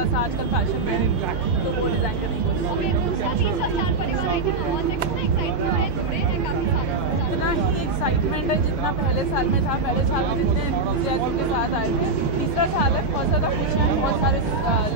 थोड़ा सा आजकल फैशन में है, तो वो डिज़ाइन करने की कोशिश ओके, दूसरा तीसरा स्टार परिवार है कि बहुत है, कितना एक्साइटमेंट है, जुड़े हैं काफी सारे स्टार। इतना ही एक्साइटमेंट है जितना पहले साल में था। पहले साल में जितने एंथुसियाज्म के साथ आए थे, तीसरा साल है, बहुत ज़्यादा खुश हैं, बहुत सारे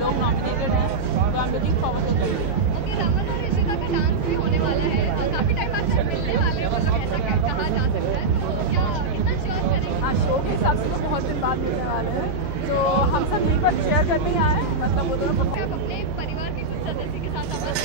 लोग नॉमिनेटेड हैं, तो I am looking forward to it. Okay, Raman और ऋषिता का डांस भी होने वाला है और काफी टाइम बाद फिर मिलने वाले हैं, मतलब ऐसा कहा जा सकता है, तो क्या कितना शेयर करेंगे? हाँ, शो के हिसाब से तो बहुत दिन बाद मिलने वाले हैं, तो हम सब मिलकर शेयर करने ही आए हैं, मतलब वो दोनों आप अपने परिवार के कुछ सदस्य के साथ आवाज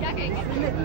क्या कहेंगे?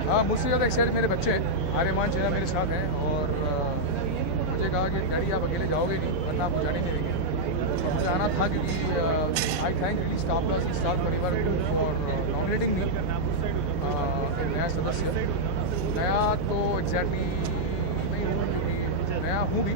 हाँ, मुझसे ज़्यादा एक्साइटेड मेरे बच्चे आर्यमान चेहरा मेरे साथ हैं और मुझे कहा कि डैडी आप अकेले जाओगे नहीं, वरना आपको जाने नहीं देंगे। मुझे आना था क्योंकि आई thank really star plus star परिवार और नॉमिनेटिंग मी एक नया सदस्य। नया तो एग्जैक्टली नहीं हूँ क्योंकि नया हूँ भी,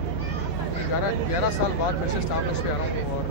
11 साल बाद फिर से स्टार प्लस पे आ रहा हूँ और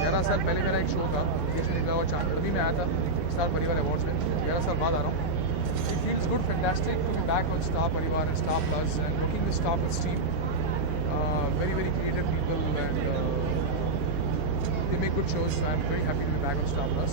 11 साल पहले मेरा एक शो था देश निकला और चांद, तभी मैं आया था स्टार परिवार अवार्ड्स में। 11 साल बाद आ रहा हूँ। It feels good, fantastic to be back on Star Parivar and Star Plus and working with Star Plus team. Very, very creative people and they make good shows. I'm very happy to be back on Star Plus.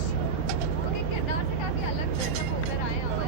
Okay, किरदार से काफी अलग dress up होकर आए हैं और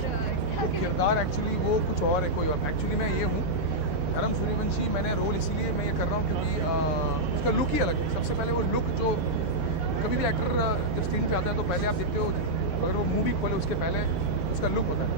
क्या किरदार एक्चुअली वो कुछ और है, कोई और। एक्चुअली मैं ये हूँ धर्म सूर्यवंशी। मैंने रोल इसीलिए मैं ये कर रहा हूँ क्योंकि उसका लुक ही अलग है। सबसे पहले वो लुक जो कभी भी एक्टर जब स्क्रीन पे आता है तो पहले आप देखते हो, अगर वो मूवी खोले उसके पहले उसका लुक होता है,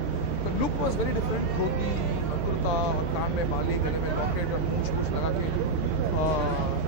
तो लुक वॉज वेरी डिफरेंट। धोती और कुर्ता और कान में बाली, गले में लॉकेट और मूछ वूछ लगा के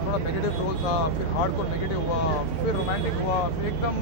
थोड़ा नेगेटिव रोल था, फिर हार्डकोर नेगेटिव हुआ, फिर रोमांटिक हुआ, फिर एकदम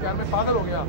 प्यार में पागल हो गया।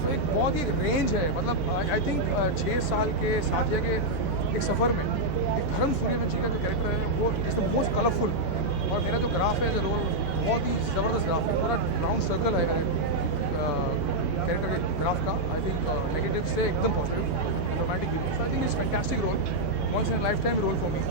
तो एक बहुत ही रेंज है, मतलब आई थिंक 6 साल के साथिया के एक सफ़र में एक धर्म सूर्यवंशी का जो कैरेक्टर है वो इज़ द मोस्ट कलरफुल। और मेरा जो ग्राफ है एज रोल बहुत ही ज़बरदस्त ग्राफ है, पूरा राउंड सर्कल है कैरेक्टर के ग्राफ का। आई थिंक नेगेटिव से एकदम पॉजिटिव रोमांटिक भी। So I think it's fantastic role, once in life time role for me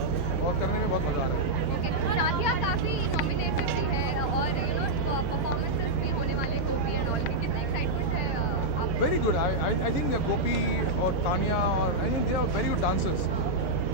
और करने में बहुत मज़ा आ रहा है। ओके, शादिया काफी नॉमिनेटेड भी है और परफॉर्मेंसेस भी होने वाले हैं गोपी एंड ऑल के, कितना एक्साइटमेंट है आप? Very good. I think Gopi और तानिया और I think they are very good dancers.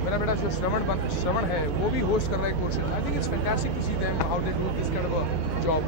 मेरा बेटा जो श्रवण है वो भी होस्ट कर रहा है courses. I think it's fantastic to see them how they do this kind of a job.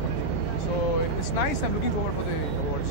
So it's nice, I am looking forward for the awards.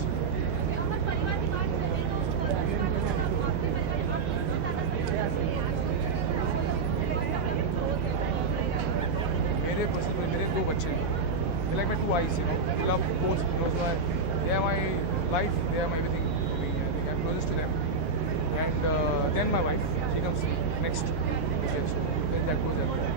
मेरे 2 बच्चे हैं, like my 2 eyes, you know, I love both close by. They are my life, they are my everything to me. I think I'm closest to them. And then my wife, she comes next. So then that goes everywhere.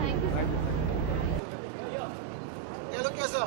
Thank you. Right? ये लो कैसा?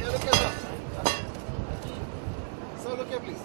ये लो कैसा? Sir look here please.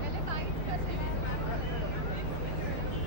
पहले guide करते हैं,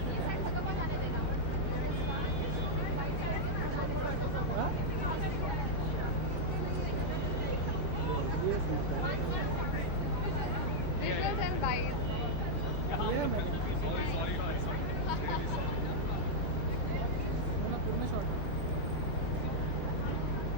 ये side से कब जाने देना? Visuals and guides.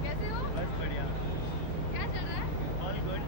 कैसे हो? क्या चल रहा है? All good.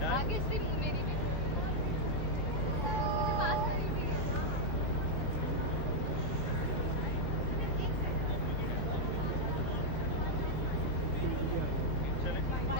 भाग्यश्री मेरी भी। पास करी थी।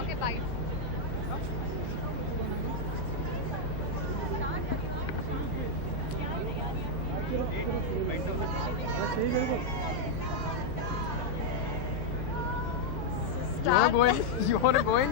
Okay, bye. You want to go in?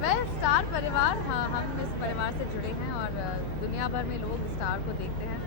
Well Star Parivaar, हाँ, हम इस परिवार से जुड़े हैं और दुनिया भर में लोग स्टार को देखते हैं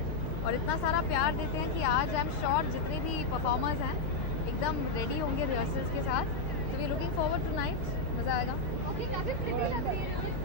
और इतना सारा प्यार देते हैं कि आज आई एम श्योर जितने भी परफॉर्मर्स हैं एकदम रेडी होंगे रिहर्सल्स के साथ। तो we looking forward tonight, मज़ा आएगा। ओके, काफी प्रिटी लग रही है, कुछ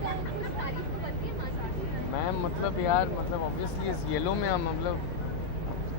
तारीफ तो बनती है माशाल्लाह। मैम मतलब यार, मतलब ऑब्वियसली इस येलो में हम मतलब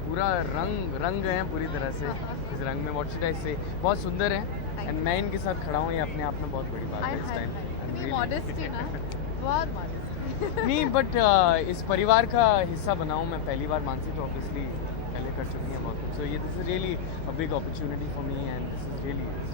पूरा रंग गए हैं पूरी तरह से इस रंग में। व्हाट शुड आई से, बहुत सुंदर है एंड मैं इनके साथ खड़ा हूँ, ये अपने आप में बहुत बड़ी बात है इस टाइम। इतनी मॉडेस्टी ना, बहुत मॉडेस्ट। नहीं बट इस परिवार का हिस्सा बना हूँ मैं पहली बार। मानसी तो ऑब्वियसली पहले कर चुकी हैं बहुत कुछ, सो ये this is really a big opportunity for me and this is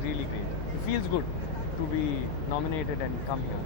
really great. It feels good to be nominated and come here.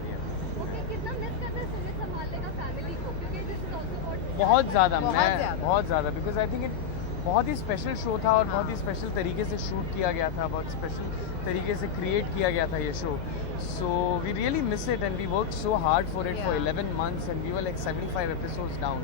Okay, कितना मिस करते हैं सुमित संभालने का फैमिली को, क्योंकि दिस इज आल्सो व्हाट बहुत ज़्यादा, बहुत मैं ज़्यादा। बहुत ज़्यादा, बिकॉज आई थिंक इट बहुत ही स्पेशल शो था और बहुत ही स्पेशल तरीके से शूट किया गया था, बहुत स्पेशल तरीके से क्रिएट किया गया था ये show. So we really miss it and we work so hard for it for 11 months and we were like 75 episodes down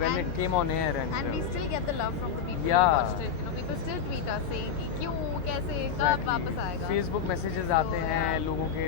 when it came on air. And we still get the love from the people Yeah. who watched it. You know, people still tweet us saying कि क्यों, कैसे, कब वापस आएगा. Facebook messages आते हैं लोगों के.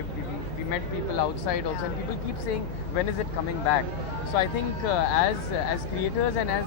We met people outside also and people keep saying when is it coming back. So I think as creators and as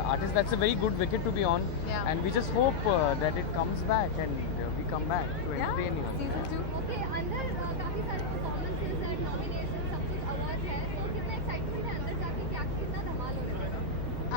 artists, that's a very good wicket to be on. Yeah. And we just hope that it comes back and we come back to entertain you. Season 2. Okay, अंदर काफी सारे performances और nomination सब कुछ award है, तो कितना excitement है अंदर जाके, क्या कितना धमाल हो रहा है?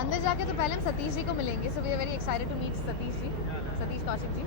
अंदर जाके तो पहले हम सतीश जी को मिलेंगे. So we are very excited to meet Satish Kaushik ji.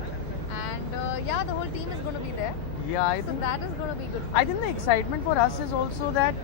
And yeah, the whole team is going to be there. Yeah, I So think that is going to be good. I think the excitement for us is also that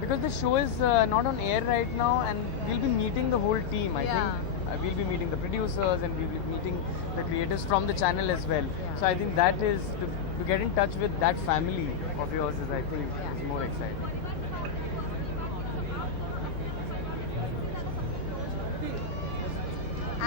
because the show is not on air right now and we'll be meeting the whole team. I Yeah. think we'll be meeting the producers and we'll be meeting the creators from the channel as well. Yeah. So I think that is to get in touch with that family of yours is I think Yeah. is more exciting.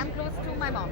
I'm close to my mom.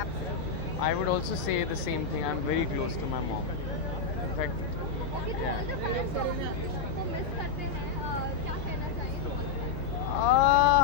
Absolutely. I would also say the same thing. I'm very close to my mom. In fact, okay, तो Yeah. All the fans जो show को miss करते हैं, क्या कहना चाहिए?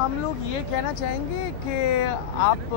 हम लोग ये कहना चाहेंगे कि आप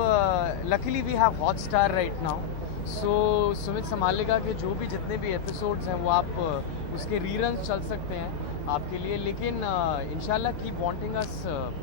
luckily we have Hotstar right now. So Sumit समालेगा के जो भी जितने भी एपिसोड्स हैं वो आप उसके रीरन्स चल सकते हैं आपके लिए. लेकिन इंशाल्लाह कीप वांटिंग अस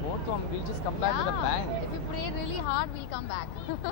मोर, तो हम will just come back with a bang. If you pray really hard, we'll come back.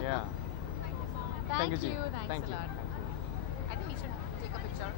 या Thank you, Ji. you. Thanks Thank a you. lot. I think we should take a picture.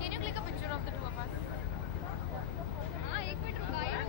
Can you click a picture of the two of us? हाँ, एक minute रुकाइए,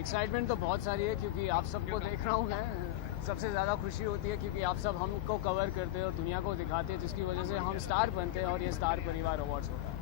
excitement तो बहुत सारी है क्योंकि आप सबको देख रहा हूँ मैं. सबसे ज़्यादा खुशी होती है क्योंकि आप सब हमको कवर करते हैं और दुनिया को दिखाते हैं, जिसकी वजह से हम स्टार बनते हैं और ये स्टार परिवार अवार्ड्स होता है.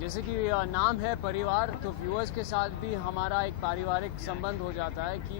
जैसे कि नाम है परिवार, तो व्यूअर्स के साथ भी हमारा एक पारिवारिक संबंध हो जाता है कि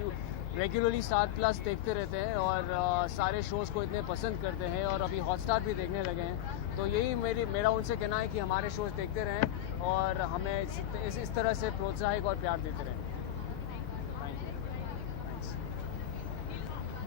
रेगुलरली स्टार प्लस देखते रहते हैं और सारे शोज़ को इतने पसंद करते हैं और अभी हॉटस्टार भी देखने लगे हैं. तो यही मेरा उनसे कहना है कि हमारे शोज़ देखते रहें और हमें इस तरह से प्रोत्साहित और प्यार देते रहें.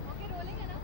ओके, रोलिंग है ना?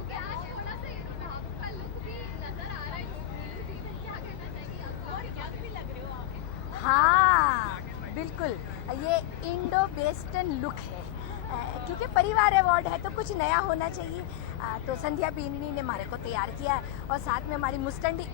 ओके, आज थोड़ा सा आपका लुक भी नजर आ रहा है, क्या कहना चाहिए आप? और क्या भी लग रहे हो आप? हाँ बिल्कुल, ये इंडो वेस्टर्न लुक है क्योंकि परिवार अवार्ड है तो कुछ नया होना चाहिए. तो संध्या बीननी ने हमारे को तैयार किया है और साथ में हमारी मुस्टंडी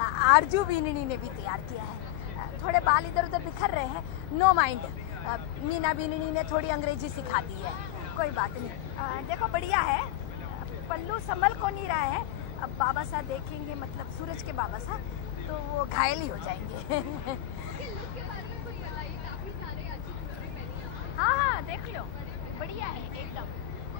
आरजू बीननी ने भी तैयार किया है. थोड़े बाल इधर उधर बिखर रहे हैं, नो माइंड. मीना बीननी ने थोड़ी अंग्रेजी सिखा दी है, कोई बात नहीं. देखो बढ़िया है, पल्लू संभल को नहीं रहा है. अब बाबा साहब देखेंगे, मतलब सूरज के बाबा साहब, तो वो घायल ही हो जाएंगे. कि लुक के बारे में कुछ बताइए, काफी सारे अच्छी चीजें पहनी हैं. हाँ हाँ देख लो, बढ़िया है एकदम.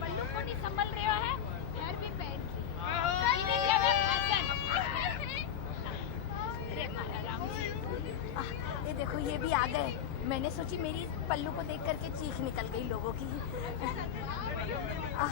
पल्लू को नहीं संभल रहे है, हेयर भी पहन की. अरे मारा राम जी. ये देखो ये भी आ गए. मैंने सोची मेरी पल्लू को देख करके चीख निकल गई लोगों की.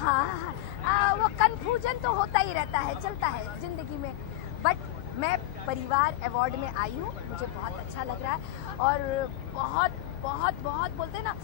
हाँ वो कन्फ्यूजन तो होता ही रहता है, चलता है जिंदगी में. बट मैं परिवार अवार्ड में आई हूँ, मुझे बहुत अच्छा लग रहा है और बहुत बहुत बहुत बोलते हैं ना,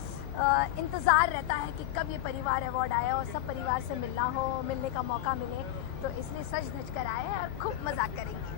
इंतज़ार रहता है कि कब ये परिवार अवार्ड आए और सब परिवार से मिलने का मौका मिले. तो इसलिए सज धज कर आए हैं और खूब मजाक करेंगे.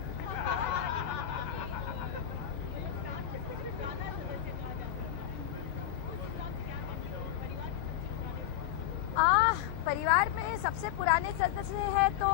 परिवार में सबसे पुराने सदस्य हैं तो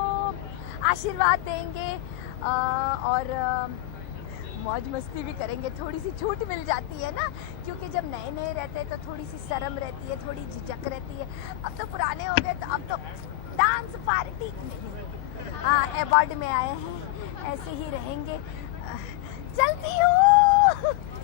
आशीर्वाद देंगे और मौज मस्ती भी करेंगे. थोड़ी सी छूट मिल जाती है ना, क्योंकि जब नए नए रहते हैं तो थोड़ी सी शर्म रहती है, थोड़ी झिझक रहती है. अब तो पुराने हो गए तो अब तो डांस पार्टी अवार्ड में आए हैं, ऐसे ही रहेंगे. चलती हूँ.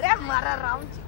रे मारा राम जी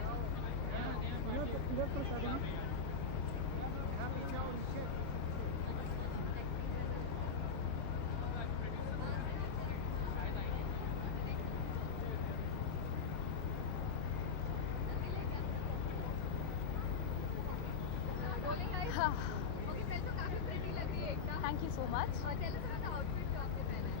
ओके मैं तो काफी प्रिटी लग रही है एकदम थैंक यू सो मच और tell us about the outfit जो आपने पहना है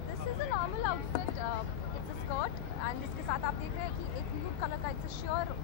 this is a normal outfit it's a skirt and इसके साथ आप देख रहे हैं कि एक न्यूड कलर का it's a sure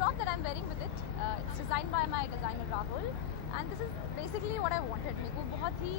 top that I am wearing with it it's design by my designer Rahul and this is basically what I wanted मेरे को बहुत ही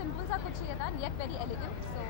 सिंपल सा कुछ चाहिए था yet very elegant so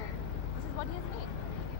this is what he has made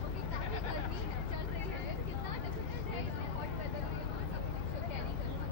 okay काफी गर्मी चल रही है कितना डिफिकल्ट है इतने हॉट वेदर में सब कुछ कैरी करना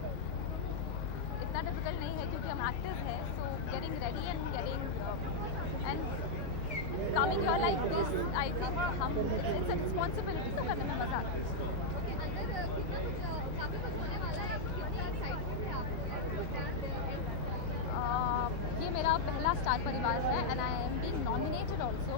इतना डिफिकल्ट नहीं है क्योंकि हम एक्टिव हैं so getting ready and getting and coming here like this I think हम इट्स अ रिस्पॉन्सिबिलिटी तो करने में मजा आता है ओके अंदर कितना कुछ काफी कुछ होने वाला है कितना एक्साइटमेंट है आपको ये मेरा पहला स्टार परिवार है and I am being nominated also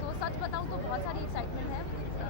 तो सच बताऊँ तो बहुत सारी एक्साइटमेंट है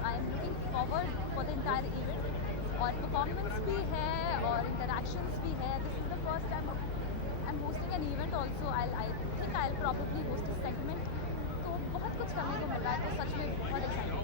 I am looking forward for the entire event और परफॉर्मेंस भी है और इंटरेक्शंस भी है this is the first time I am hosting an event also I think I will probably host a segment तो बहुत कुछ करने को मिल रहा है तो सच में बहुत एक्साइटेड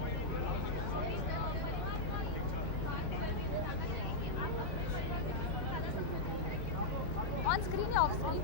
ऑन स्क्रीन या ऑफ स्क्रीन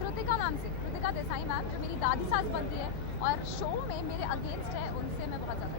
कृतिका मैम से कृतिका देसाई मैम जो मेरी दादी सास बनती है और शो में मेरे अगेंस्ट है उनसे मैं बहुत ज़्यादा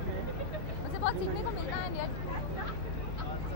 मुझे बहुत सीखने को मिलता है and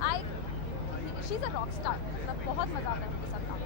I she is a rock star मतलब बहुत मज़ा आता है उनके साथ काम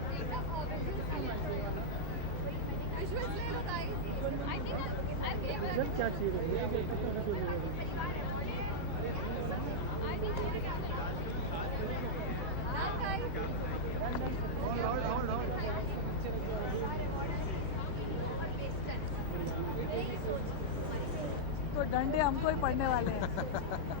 तो डंडे हमको ही पड़ने वाले हैं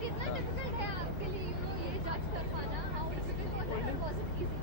कितना डिफिकल्ट है आपके लिए ये जज कर पाना how difficult was it easy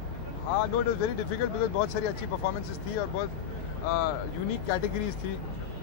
हाँ no it was very difficult because बहुत सारी अच्छी परफॉर्मेंसेस थी और बहुत यूनिक कैटेगरीज थी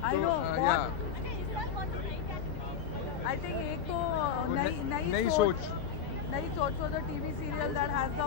I know, या आई थिंक एक तो नई सोच नई सोच for the TV serial that has the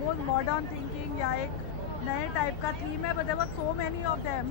most modern thinking या एक नए टाइप का थीम है but there were so many of them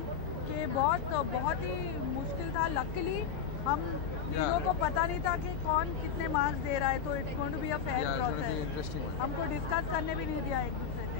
कि बहुत ही मुश्किल था लकीली हम तीनों को पता नहीं था कि कौन कितने मार्क्स दे रहा है तो it's going to be a fair process हमको डिस्कस करने भी नहीं दिया एक दूसरे से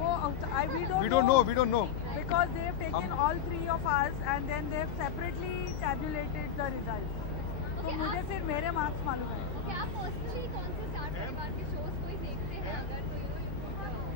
वो we don't know because they have taken all three of us and then they have separately tabulated the results तो मुझे फिर मेरे मार्क्स मालूम है ओके आप पर्सनली कौन से स्टार परिवार के शोज कोई देखते हैं अगर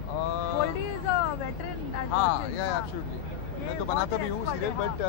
तो गोल्डी इज अ वेटरन हाँ या एब्सोल्युटली मैं तो बनाता भी हूँ सीरियल बट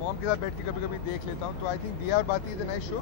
मॉम के साथ बैठ के कभी कभी देख लेता हूँ तो I think Diya Aur Baati is a nice show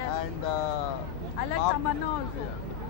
and I like Tamanna also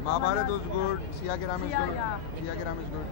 Mahabharat was good Siya Ke Raam is good Siya Ke Raam is good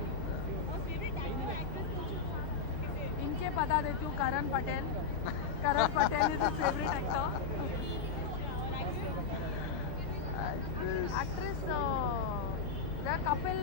इनके पता देती हूँ Karan Patel is the favourite actor actress the couple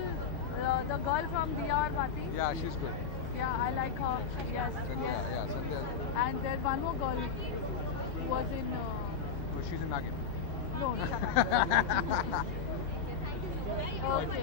the girl from Diya Aur Baati yeah she is good Yeah, I like her. Yes. Sandhya. And there's one more girl who was in. So she's in Nagin. No, shut up. Okay.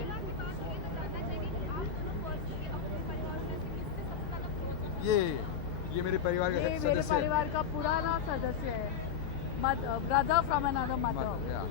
ये मेरे परिवार का ये मेरे सदस्य है। परिवार का पुराना सदस्य है brother from another mother Yeah.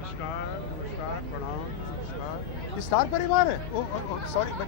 नमस्कार प्रणाम नमस्कार ये स्टार परिवार है ओ सॉरी मैं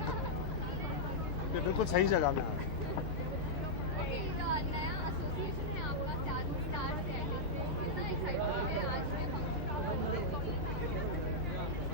ये बिल्कुल सही जगह में आया नया एसोसिएशन है आपका स्टार कितना एक्साइटेड है आज के फंक्शन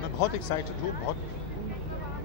मैं बहुत एक्साइटेड हूँ बहुत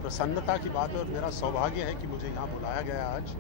प्रसन्नता की बात है और मेरा सौभाग्य है कि मुझे यहाँ बुलाया गया आज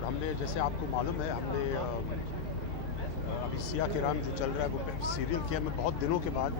और हमने, जैसे आपको मालूम है, हमने अभी सिया के राम जो चल रहा है वो सीरियल किया मैं बहुत दिनों के बाद,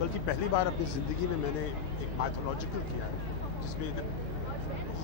बल्कि पहली बार अपनी ज़िंदगी में मैंने एक माइथोलॉजिकल किया है जिसमें एक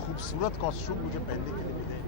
खूबसूरत कॉस्ट्यूम मुझे पहनने के लिए मिले,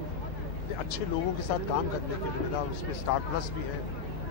इतने अच्छे लोगों के साथ काम करने के लिए मिला। उसमें स्टार प्लस भी है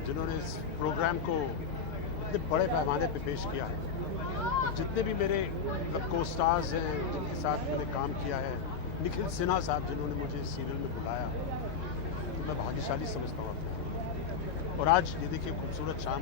जिन्होंने इस प्रोग्राम को इतने बड़े पैमाने पे पेश किया है। और जितने भी मेरे मतलब को स्टार्स हैं जिनके साथ मैंने काम किया है, निखिल सिन्हा साहब जिन्होंने मुझे इस सीरियल में बुलाया, तो मैं भाग्यशाली समझता हूँ अपने। और आज ये देखिए खूबसूरत शाम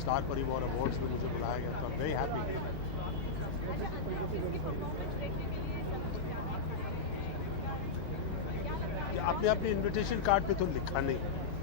स्टार परिवार अवार्ड्स में मुझे बुलाया गया, तो आई एम वेरी हैप्पी। आपने अपने इनविटेशन कार्ड पे तो लिखा नहीं,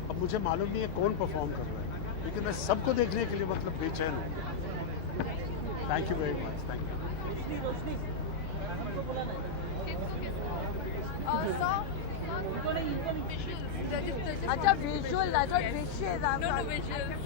अब मुझे मालूम नहीं है कौन परफॉर्म कर रहा है, लेकिन मैं सबको देखने के लिए मतलब बेचैन हूँ। Thank you very much, thank you. अच्छा visual, I thought wishes, I am visuals.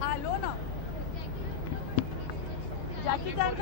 हाँ लो ना। जैकी चैन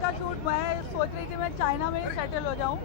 का शूट मैं सोच रही थी मैं चाइना में सेटल हो जाऊँ,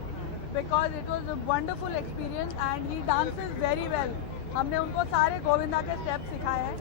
because it was a wonderful experience and he dances very well. हमने उनको सारे गोविंदा के स्टेप सिखाए हैं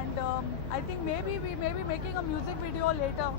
and I think may be making a music video later.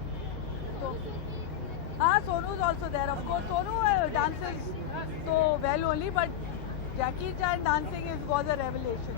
तो हाँ, Sonu is also there, of course Sonu dances तो well only, but Jackie Chan dancing is was a revelation.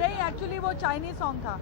नहीं, एक्चुअली वो चाइनीज सॉन्ग था,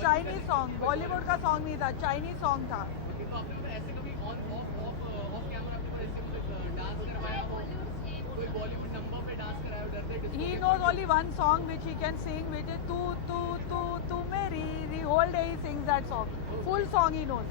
चाइनीज सॉन्ग, बॉलीवुड का song नहीं था, Chinese song था। He knows only one song which he can sing, which is "Tu Tu Tu Tu Meri." The whole day he sings that song. Full song he knows.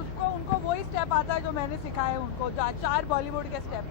उसको उनको वही step आता है जो मैंने सिखाए उनको, 4 बॉलीवुड के स्टेप।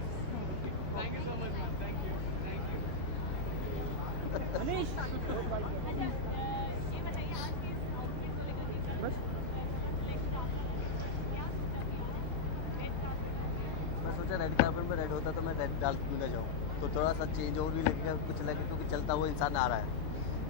मैं सोचा रेड कार्पेट में रेड होता तो मैं रेड डाल के ना जाऊँ, तो थोड़ा सा चेंज और भी लगेगा, कुछ लगे क्योंकि चलता हुआ इंसान आ रहा है,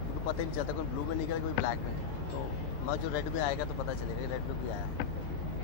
उनको पता ही नहीं चलता कोई ब्लू में निकले कोई ब्लैक में, तो मैं जो रेड में आएगा तो पता चलेगा रेड में भी आया है।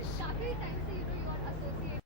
काफी टाइम से यू आर एसोसिएट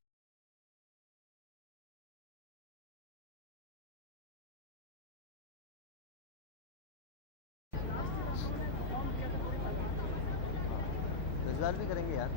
इस बार भी करेंगे यार,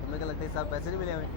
तुम्हें क्या लगता है इस साल पैसे नहीं मिले हमें?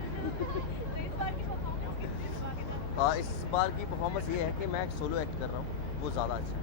इस बार की परफॉर्मेंस ये है कि मैं एक सोलो एक्ट कर रहा हूँ, वो ज़्यादा अच्छा है।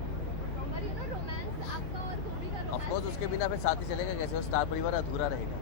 और यू नो रोमांस आपका और गोपी का ऑफ कोर्स उसके बिना फिर साथी चलेगा कैसे, और स्टार परिवार अधूरा रहेगा,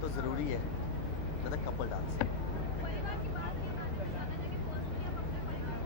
तो ज़रूरी है ज़्यादा कपल डांस। परिवार की बात की ना जाना जाके पर्सनली आप अपने परिवार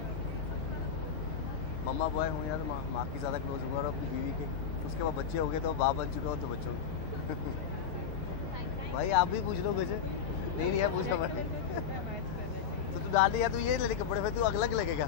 मम्मा बॉय हूँ यार, माँ की ज़्यादा क्लोज हूँ, और अपनी बीवी के, उसके बाद बच्चे हो गए तो बाप बन चुका हो तो बच्चों भाई आप भी पूछ लो कुछ, नहीं है पूछा मैंने तो तू डाल दिया, तू ये ले कपड़े फिर तू अलग लगेगा,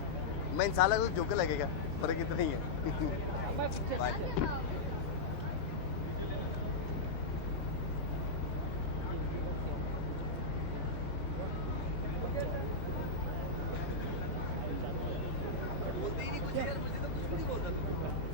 मैं इंसान लगा तो जोकर लगेगा, फर्क इतना ही है। Bye.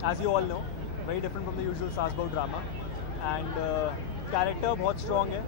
As you all know, very different from the usual Sasbo drama, and character बहुत strong है,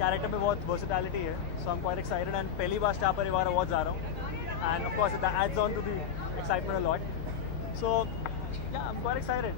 character में बहुत versatility है, so I'm quite excited and पहली बार स्टार परिवार अवार्ड्स आ रहा हूँ, and of course that adds on to the excitement a lot, so yeah I'm quite excited.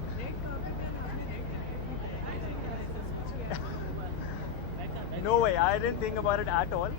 No way, I didn't think about it at all,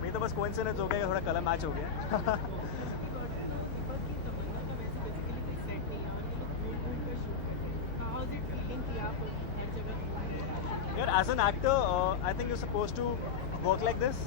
मेरी तो बस coincidence हो गया, थोड़ा कलर मैच हो गया। Yeah, as an actor, I think you're supposed to work like this.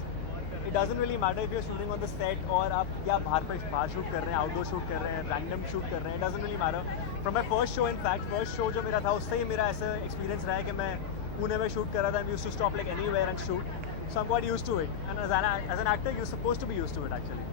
It doesn't really matter if you're shooting on the set और आप या बाहर शूट कर रहे हैं, आउटडोर शूट कर रहे हैं, रैंडम शूट कर रहे हैं, it doesn't really matter. From my first show, in fact, first show जो मेरा था उससे ही मेरा ऐसा एक्सपीरियंस रहा है कि मैं पुणे में शूट कर रहा था, I used to stop like anywhere and shoot. so I'm quite used to it. And as an actor, you're supposed to be used to it actually.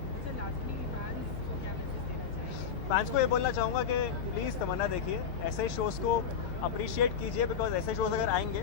Fans को ये बोलना चाहूँगा कि प्लीज़ तमन्ना देखिए, ऐसे शोज़ को अप्रिशिएट कीजिए, बिकॉज ऐसे शोज़ अगर आएंगे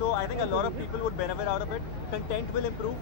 तो I think a lot of people would benefit out of it. Content will improve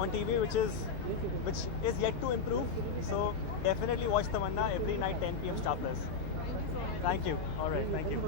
on TV which is yet to improve. So definitely watch Tamanna every night 10 PM Star Plus. Thank you. All right, thank you.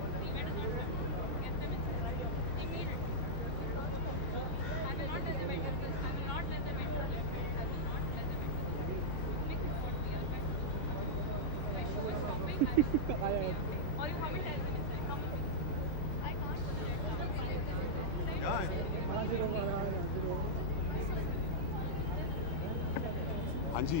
हाँ जी,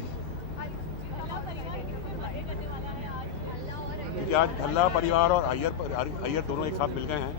क्योंकि आज भल्ला परिवार और अय्यर दोनों एक साथ मिल गए हैं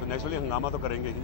तो नेचुरली हंगामा तो करेंगे ही,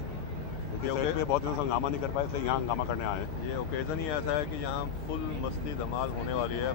क्योंकि सेट पे बहुत दिनों से हंगामा नहीं कर पाए, इसलिए यहाँ हंगामा करने आए हैं. ये ओकेज़न ही ऐसा है कि यहाँ फुल मस्ती धमाल होने वाली है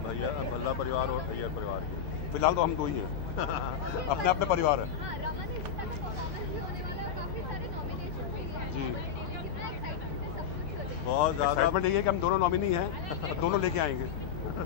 भल्ला परिवार और अय्यर परिवार की. फिलहाल तो हम दो ही हैं. अपने अपने परिवार है जी. बहुत ज़्यादा एक्साइटमेंट यही है कि हम दोनों नॉमिनी हैं, दोनों लेके आएंगे.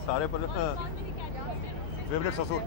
सारे फेवरेट ससुर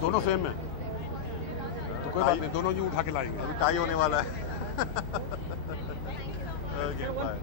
दोनों सेम है तो कोई बात नहीं, दोनों ही उठा के लाएंगे. अभी टाई होने वाला है. Okay, bye.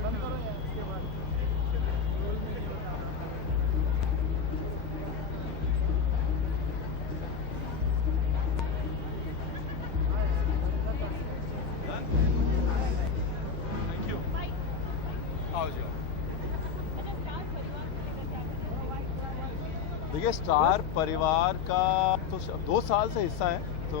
देखिए, स्टार परिवार का तो 2 साल से हिस्सा है, तो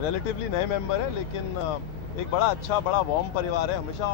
रिलेटिवली नए मेंबर है, लेकिन एक बड़ा अच्छा बड़ा वार्म परिवार है. हमेशा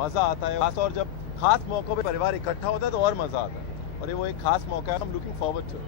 मज़ा आता है, खासतौर जब खास मौक़ों पे परिवार इकट्ठा होता है तो और मज़ा आता है, और ये वो एक खास मौका है. हम लुकिंग फॉरवर्ड टू.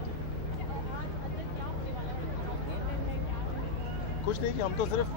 कुछ नहीं कि हम तो सिर्फ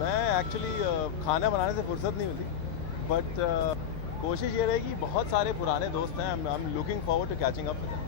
मैं एक्चुअली खाना बनाने से फुर्सत नहीं मिलती, बट कोशिश ये रहेगी. बहुत सारे पुराने दोस्त हैं, I am looking forward to catching up with them.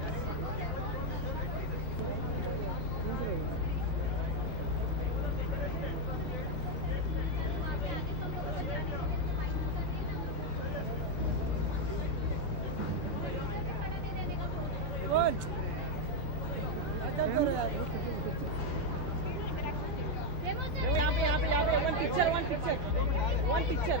One picture.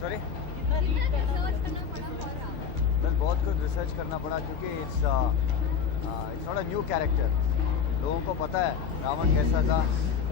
Sorry, बहुत कुछ रिसर्च करना पड़ा, क्योंकि it's not a new character. लोगों को पता है रावण कैसा था,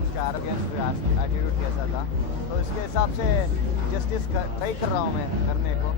उसका एरोगेंस एटीट्यूड कैसा था, तो इसके हिसाब से जस्टिस ट्राई कर रहा हूँ मैं करने को.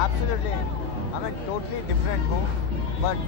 Absolutely, I mean totally different हूँ, बट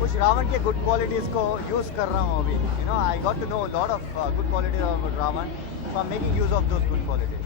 कुछ रावण के गुड क्वालिटीज़ को यूज़ कर रहा हूँ अभी. You know, I got to know lot of good qualities of Ravan, so I am making use of those good qualities.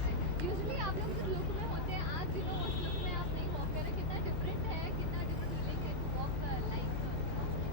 Usually आप लोग जिस लुक में होते हैं, आज उस लुक में आप नहीं वॉक कर रहे, कितना डिफरेंट है, कितना different related walk like.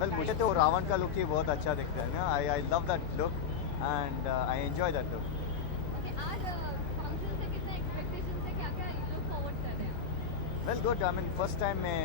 Well, मुझे तो रावण का लुक ही बहुत अच्छा दिखता है ना. I love that look and I enjoy that look. Okay, आज फंक्शन से कितना एक्सपेक्टेशन से क्या-क्या लुक फॉरवर्ड कर रहे हैं? Well good. I mean first time मैं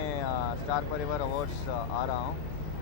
स्टार परिवार अवार्ड्स आ रहा हूँ,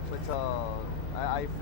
So it's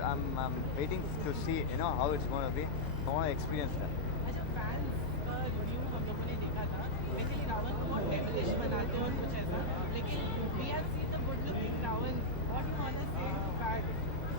I'm waiting to see how it's going to be. I want to experience that. अच्छा फैंस का रिव्यू हम लोगों ने देखा था बेसिकली रावण को बहुत डेविलिश बनाते हैं और कुछ ऐसा लेकिन we have seen the good looking Ravan what you want to say to fans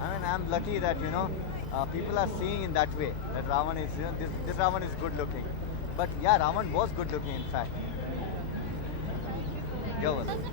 I mean, I'm lucky that people are seeing in that way that Ravan is this Ravan is good looking. But yeah, Ravan was good looking in fact. Go on. Does the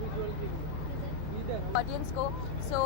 visuals feel audience को. So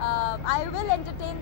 I will entertain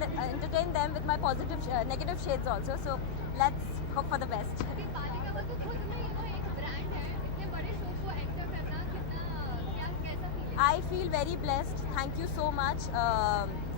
them with my positive negative shades also. So let's hope for the best. अभी बालिका वधू खुद में एक brand है इतने बड़े show को enter करना कितना कैसा फील है? I feel very blessed. Thank you so much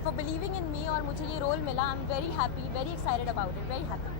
for believing in me और मुझे ये रोल मिला. I'm very happy, very excited about it, very happy.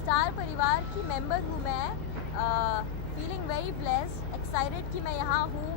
Star परिवार की मेंबर हूँ मैं. फीलिंग वेरी ब्लेस्ड, एक्साइटेड कि मैं यहाँ हूँ.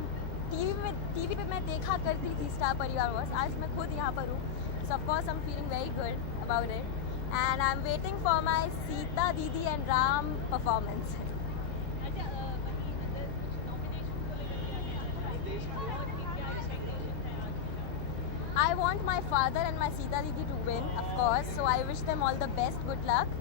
टीवी पे मैं देखा करती थी स्टार परिवार वर्स. आज मैं खुद यहाँ पर हूँ. So of course I am feeling very good about it and I am waiting for my Sita दीदी and Ram performance. I want my father and my Sita Didi to win, of course. So I wish them all the best. Good luck.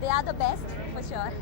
They are the best for sure.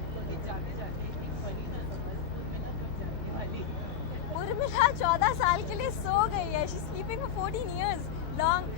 Urmila 14 साल के लिए सो गई है. She's sleeping for 14 years long.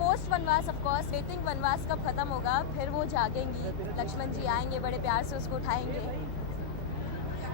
Post वनवास of course. Waiting वनवास कब खत्म होगा फिर वो जागेंगी. लक्ष्मण जी आएंगे, बड़े प्यार से उसको उठाएंगे.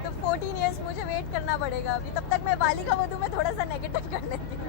तो 14 इयर्स मुझे वेट करना पड़ेगा अभी. तब तक मैं बालिका वधू में थोड़ा सा नेगेटिव कर लेती हूँ.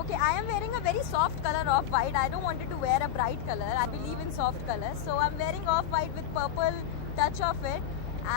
Okay, I am wearing a very soft color off white. I don't wanted to wear a bright color. I believe in soft colors. So I'm wearing off white with purple touch of it.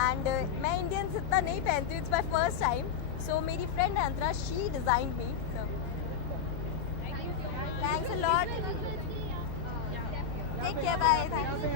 And मैं Indians इतना नहीं पहनती हूँ. It's my first time. So मेरी friend Antara, she designed me. So thanks a lot. Take care. Bye. Thank you.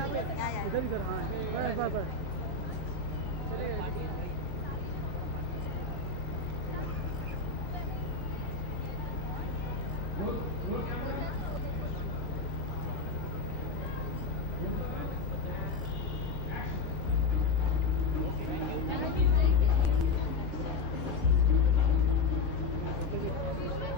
Yeah.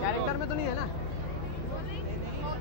Character में तो नहीं है ना?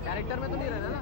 कैरेक्टर में तो नहीं रहना ना?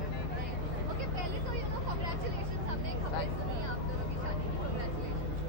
ओके पहले तो कांग्रेचुलेशंस. हमने खबर सुनी आप दोनों की शादी की. Congratulations.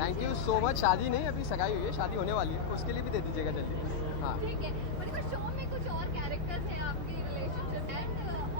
Thank you so much. शादी नहीं अभी सगाई हुई है. शादी होने वाली है. उसके लिए भी दे दीजिएगा जल्दी. हाँ ठीक है. और देखो शो में कुछ और कैरेक्टर्स हैं आपकी रिलेशनशिप एंड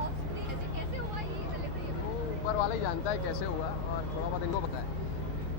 ऑफ कैसे हुआ ये डिलीवरी? वो ऊपर वाला ही जानता है कैसे हुआ और थोड़ा बहुत इनको पता है.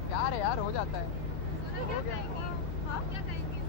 प्यार है यार, हो जाता है. क्या कहेंगी? क्या कहेंगी?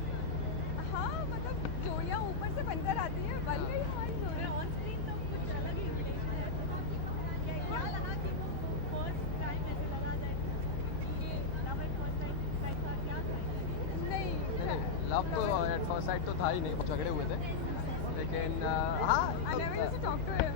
हाँ मतलब जोड़ियाँ ऊपर से बनकर आती है. बन गई हमारी जोड़ियाँ. ऑन स्क्रीन तो कुछ अलग ही रिलेशन है. क्या लगा कि वो फर्स्ट टाइम ऐसे लगा दैट ये रावण फर्स्ट टाइम था क्या था? नहीं, लव तो एट फर्स्ट साइड तो था ही नहीं. झगड़े हुए थे लेकिन हाँ I never used to talk to him.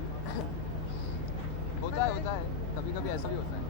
होता है. कभी कभी ऐसा भी होता है.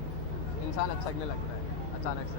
इंसान अच्छा लगने लगता है अचानक से.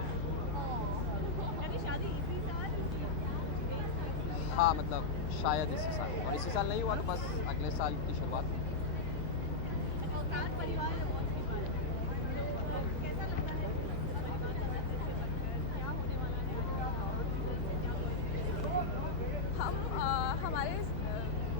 यानी शादी इसी साल? हाँ मतलब शायद इसी साल. और इसी साल नहीं हुआ तो बस अगले साल की शुरुआत. साथ परिवार है बहुत की बात. कैसा लगता है परिवार का सदस्य बनकर? क्या होने वाला है? हम हमारे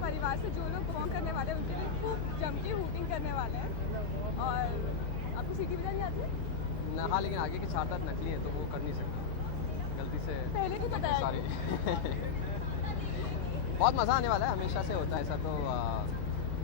परिवार से जो लोग बिलोंग करने वाले हैं उनके लिए खूब जम के हूटिंग करने वाले हैं. और आपको सीटी बजानी आती है? हाँ लेकिन आगे की 4 नकली है तो वो कर नहीं सकता. गलती से पहले नहीं बताया। सॉरी। बहुत मज़ा आने वाला है, हमेशा से होता है ऐसा। तो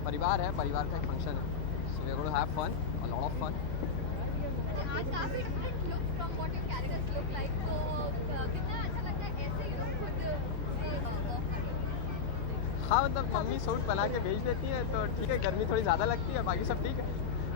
परिवार है, परिवार का एक फंक्शन है, so we are going to have fun, a lot of fun. आज काफी different look from what your characters look like, तो कितना अच्छा लगता है ऐसे खुद से वॉक करके। हाँ मतलब मम्मी सूट बना के भेज देती है तो ठीक है, गर्मी थोड़ी ज़्यादा लगती है, बाकी सब ठीक है,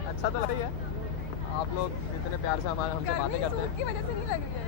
अच्छा तो लगता ही है। आप लोग इतने प्यार से हमसे बातें करते हैं। की वजह से नहीं लग रही है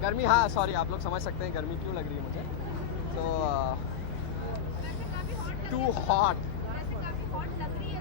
गर्मी, हाँ सॉरी, आप लोग समझ सकते हैं गर्मी क्यों लग रही है मुझे। तो टू हॉट, वैसे काफी हॉट लग रही है,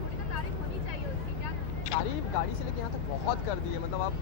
थोड़ी तो तारीफ होनी चाहिए उसकी। क्या तारीफ गाड़ी से लेके यहाँ तक बहुत कर दी है, मतलब आप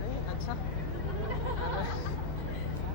नहीं अच्छा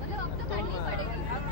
मतलब अब तो करनी पड़ेगी, अब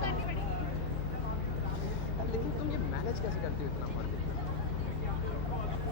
करनी पड़ेगी। लेकिन तुम ये मैनेज कैसे करती हो इतना फर्क?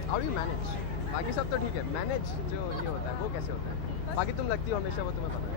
How do you manage? बाकी सब तो ठीक है, मैनेज जो ये होता है वो कैसे होता है? बाकी तुम लगती हो हमेशा, वो तुम्हें पता है।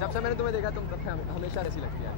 जब से मैंने तुम्हें देखा तुम तब से हमेशा ऐसी लगती है,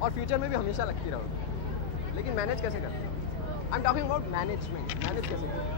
और फ्यूचर में भी हमेशा लगती रहोगी। लेकिन मैनेज कैसे करती हो? I am talking about management, manage कैसे करती हो?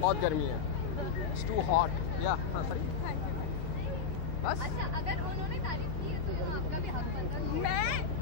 बहुत गर्मी है, इट्स टू हॉट। या हाँ सॉरी, बस अच्छा, अगर उन्होंने तारीफ की है तो आपका भी हक बनता है।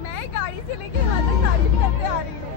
मैं गाड़ी से लेके यहाँ तक तारीफ करते आ रही हूँ।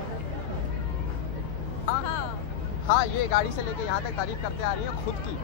हाँ, ये गाड़ी से लेके यहाँ तक तारीफ करते आ रही है खुद की,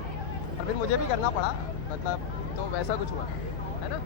और फिर मुझे भी करना पड़ा, मतलब तो वैसा कुछ हुआ है ना।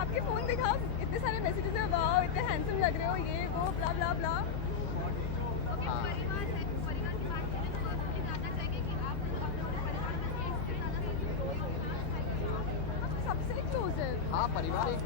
आपके फोन दिखाओ, इतने सारे मैसेजेस है, वाओ इतने हैंडसम लग रहे हो, ये वो ब्ला ब्ला ब्ला। ओके, परिवार है, परिवार की बात करें तो आप ये जानना चाहेंगे कि आप अपने परिवार में से इससे ज़्यादा सबसे क्लोज है। हाँ परिवार एक,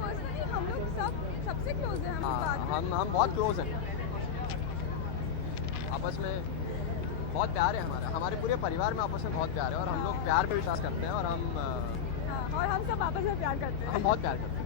पर्सनली हम लोग सबसे क्लोज है। हम लोग बात हम बहुत क्लोज हैं, आपस में बहुत प्यार है हमारा, हमारे पूरे परिवार में आपस में बहुत प्यार है, और हम लोग प्यार पे विश्वास करते हैं, और हम और हम सब आपस में प्यार करते हैं। हम बहुत प्यार करते हैं।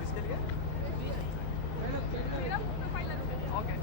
किसके लिए? ओके।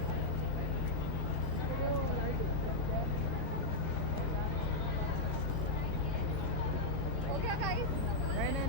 हो गया गाइस? नहीं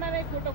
मैम एक फोटो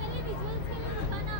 पहले विजुअल्स के लिए रुकाना।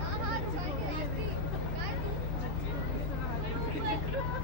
हाँ चाहिए ऐसी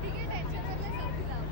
ठीक है, टेंशन वाले सब खिलाओ।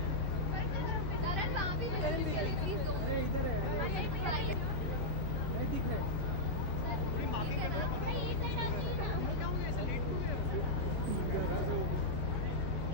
करण वहाँ भी विजुअल्स के लिए प्लीज दो। यहीं पे आइए। ठीक है ना?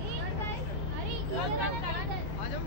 ये साइड आइए ना।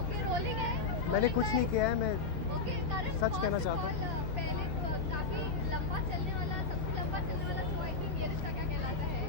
ओके, रोलिंग है। मैंने कुछ नहीं किया है, मैं ओके, करण सच कहना चाहता हूँ। पहले काफी लंबा चलने वाला, सबसे लंबा चलने वाला शो आई थिंक ये रिश्ता क्या कहलाता है।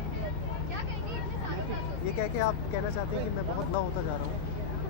क्या कहेंगे इतने सालों तक? ये कह के आप कहना चाहते हैं कि मैं बहुत बड़ा होता जा रहा हूँ,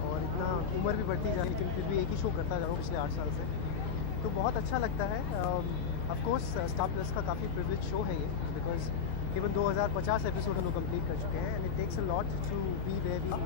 और इतना उम्र भी बढ़ती जा रही है, लेकिन फिर भी एक ही शो करता जा रहा हूँ पिछले 8 साल से, तो बहुत अच्छा लगता है। ऑफ कोर्स स्टार प्लस का काफ़ी प्रिविलेज शो है ये, बिकॉज इवन 2050 एपिसोड हम लोग कंप्लीट कर चुके हैं, and it takes a lot to be where we.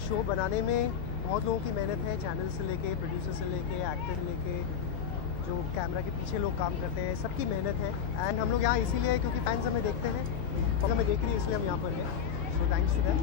Show बनाने में बहुत लोगों की मेहनत है, चैनल से लेके, प्रोड्यूसर से लेके, एक्टर से लेके, जो कैमरा के पीछे लोग काम करते हैं, सबकी मेहनत है। एंड हम लोग यहाँ इसीलिए हैं क्योंकि फैंस हमें देखते हैं और हमें देख रही है, इसलिए हम यहाँ पर हैं। So thanks to them.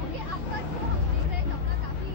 Okay, आपका जो देख रहे हैं कपड़ा काफी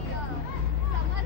समर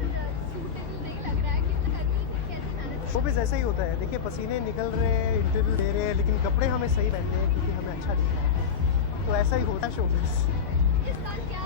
सूटेबल नहीं लग रहा है, कितना गर्मी कैसे मैनेज? शो भी ऐसा ही होता है, देखिए पसीने निकल रहे हैं, इंटरव्यू दे रहे हैं, लेकिन कपड़े हमें सही पहनने हैं क्योंकि हमें अच्छा दिखना है, तो ऐसा ही होता है शो। इस साल क्या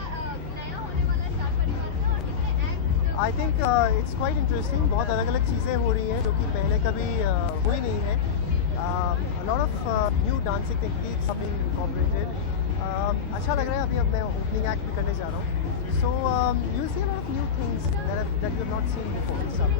नया होने वाला है स्टार परिवार का? I think it's quite interesting. बहुत अलग अलग चीज़ें हो रही हैं जो कि पहले कभी हुई नहीं है. A lot of new dancing techniques have been incorporated. अच्छा लग रहा है. अभी अब मैं ओपनिंग एक्ट भी करने जा रहा हूँ. So you will see a lot of new things that you have not seen before. सब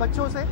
बच्चों से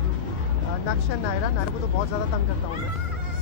नक्श एंड नायरा को तो बहुत ज़्यादा तंग करता हूँ मैं.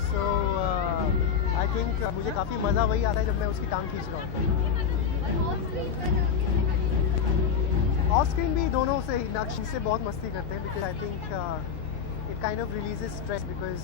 सो आई थिंक मुझे काफ़ी मज़ा वही आता है जब मैं उसकी टांग खींच रहा हूँ. ऑफ स्क्रीन भी दोनों से नक्श से बहुत मस्ती करते हैं. Because I think it kind of releases stress. Because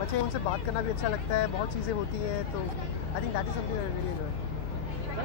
बच्चे उनसे बात करना भी अच्छा लगता है. बहुत चीज़ें होती हैं. तो I think that is something I really enjoy.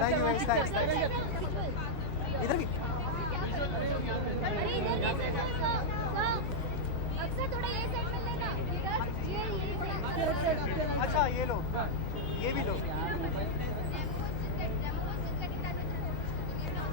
Thank you. इधर भी अच्छा ये लो. ये भी लो.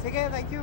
ठीक है. Thank you.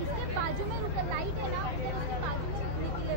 इसके बाजू में रुका लाइट है ना, उसके बाजू में रुकने के लिए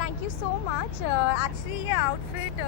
thank you so much. Actually ये आउटफिट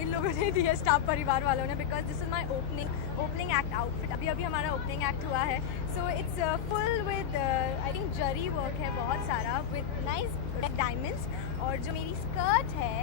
इन लोगों ने दिया, स्टार परिवार वालों ने. Because this is my opening act outfit. अभी हमारा ओपनिंग एक्ट हुआ है. So it's full with I think zari work है बहुत सारा, विद नाइस डायमंड्स. और जो मेरी स्कर्ट है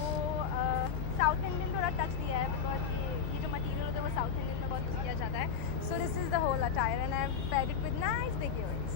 वो साउथ इंडियन थोड़ा टच दिया है. बिकॉज ये जो मटीरियल होता है वो साउथ इंडियन में बहुत यूज़ किया जाता है. So this is the whole attire and I paired it with nice big earrings.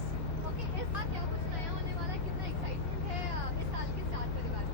Okay, इस बार क्या कुछ नया होने वाला है? कितना एक्साइटमेंट है इस साल के star Parivaar?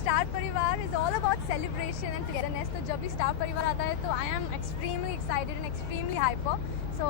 Star Parivaar is all about celebration and togetherness. तो जब भी स्टार परिवार आता है तो I am extremely excited and extremely hyper. So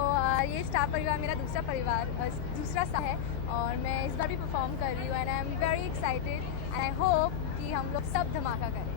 ये स्टार परिवार मेरा दूसरा सा है और मैं इस बार भी परफॉर्म कर रही हूँ. And I am very excited and I hope कि हम लोग सब धमाका करें.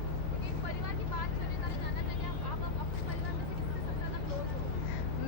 परिवार की बात करें, जानना चाहिए आप अपने परिवार में से किससे सबसे ज़्यादा क्लोज हो?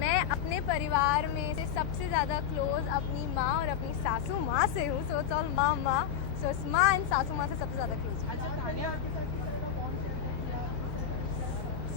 मैं अपने परिवार में से सबसे ज़्यादा क्लोज अपनी माँ और अपनी सासू माँ से हूँ. सो इट्स ऑल माँ. सो माँ एंड सासू माँ से सबसे ज़्यादा क्लोज.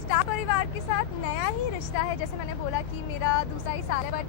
स्टार परिवार के साथ नया ही रिश्ता है. जैसे मैंने बोला कि मेरा दूसरा ही साल है. बट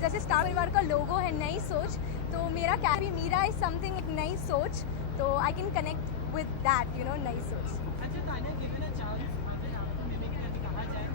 जैसे स्टार परिवार का लोगो है नई सोच, तो मेरा कैरी मीरा इज समथिंग एक नई सोच. तो I can connect with that नई सोच. अच्छा तान्या, गिवन अ चांस अगर आपको मिमिक करके कहा जाए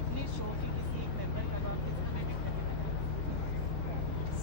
अपने शो के किसी एक मेंबर का नाम किसको मिमिक करके?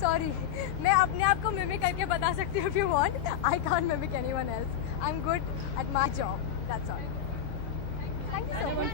सॉरी, मैं अपने आप को मिमिक करके बता सकती हूँ. If you want I can't mimic anyone else. I am good at my job. That's all. Thank you so much.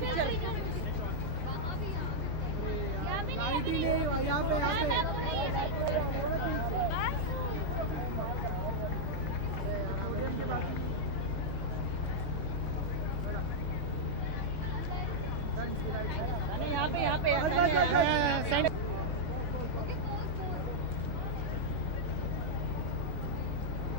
यहाँ पे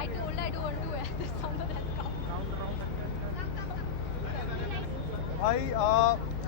I told I don't want to wear this on the red carpet. भाई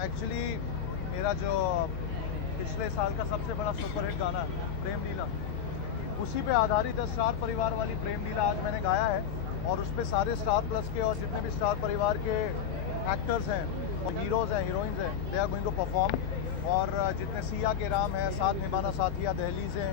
actually मेरा जो पिछले साल का सबसे बड़ा सुपरहिट गाना है प्रेम लीला, उसी पे आधारित है स्टार परिवार वाली प्रेम लीला. आज मैंने गाया है और उस पर सारे स्टार प्लस के और जितने भी स्टार परिवार के एक्टर्स हैं और हीरोज़ हैं हीरोइंस हैं, they are going to perform. और जितने सिया के राम हैं, साथ निभाना साथिया, दहलीज हैं,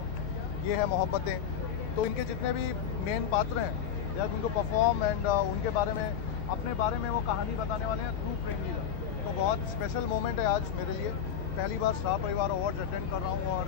ये है मोहब्बतें, तो इनके जितने भी मेन पात्र हैं they are going to perform. And उनके बारे में अपने बारे में वो कहानी बताने वाले हैं थ्रू प्रेम लीला. तो बहुत स्पेशल मोमेंट है आज मेरे लिए. पहली बार स्टार परिवार अवार्ड्स अटेंड कर रहा हूँ और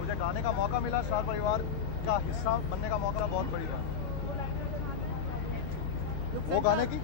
मुझे गाने का मौका मिला. स्टार परिवार का हिस्सा बनने का मौका बहुत बड़ी बात. वो गाने की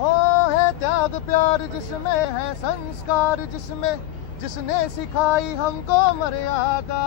हो है त्याग प्यार जिसमें है संस्कार, जिसमें जिसने सिखाई हमको मर्यादा,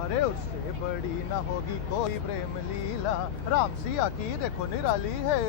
अरे उससे बड़ी ना होगी कोई प्रेम लीला। राम सिया की देखो निराली है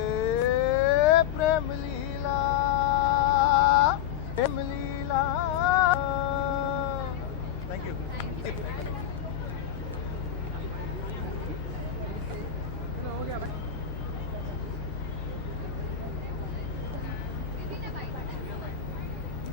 Prem Leela, Prem Leela. Thank you.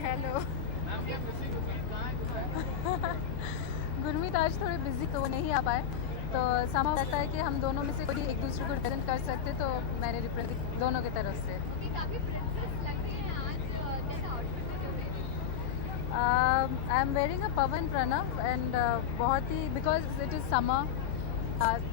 Hello Gurmeet आज थोड़े बिजी तो वो नहीं आ पाए, तो समा रहता है कि हम दोनों में से कोई एक दूसरे को रिप्रेजेंट कर सकते, तो मैंने रिप्रेजेंट दोनों की तरफ से। काफी प्रिंसेस लग रही हैं आज, जैसा आउटफिट में जो wearing. I am wearing a पवन प्रणव एंड बहुत ही बिकॉज इट इज़ समर,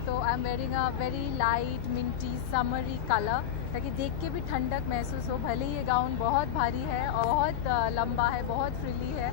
तो I am wearing a very light minty summery colour, ताकि देख के भी ठंडक महसूस हो। भले ही ये गाउन बहुत भारी है और बहुत लंबा है, बहुत फ्रिली है,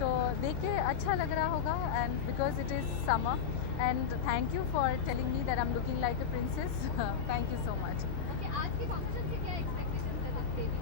तो देख के अच्छा लग रहा होगा। And because it is summer, and thank you for telling me that I am looking like a princess. Thank you so much. Okay, आज के फंक्शन से क्या एक्सपेक्टेशंस है रखते हैं?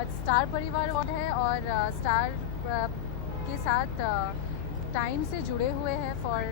आज स्टार परिवार अवार्ड है और स्टार के साथ टाइम से जुड़े हुए हैं फॉर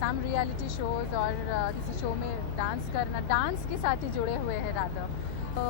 सम रियलिटी शोज, और किसी शो में डांस करना, डांस के साथ ही जुड़े हुए हैं राधा। तो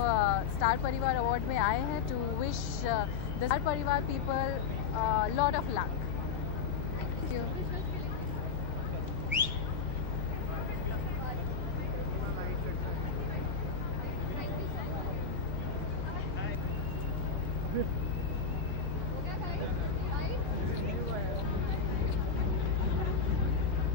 स्टार परिवार अवार्ड में आए हैं to wish the star Parivaar people lot of luck. Thank you.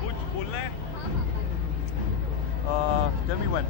कुछ बोलना है? Tell me when.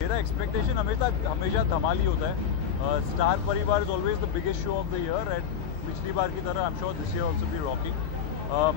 मेरा एक्सपेक्टेशन हमेशा धमाल ही होता है। Star Parivaar is always the biggest show of the year, and पिछली बार की तरह I am sure this year also be rocking.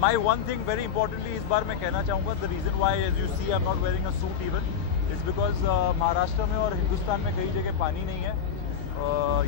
My one thing very importantly इस बार मैं कहना चाहूँगा, the reason why as you see I am not wearing a suit even is because Maharashtra में और हिंदुस्तान में कई जगह पानी नहीं है।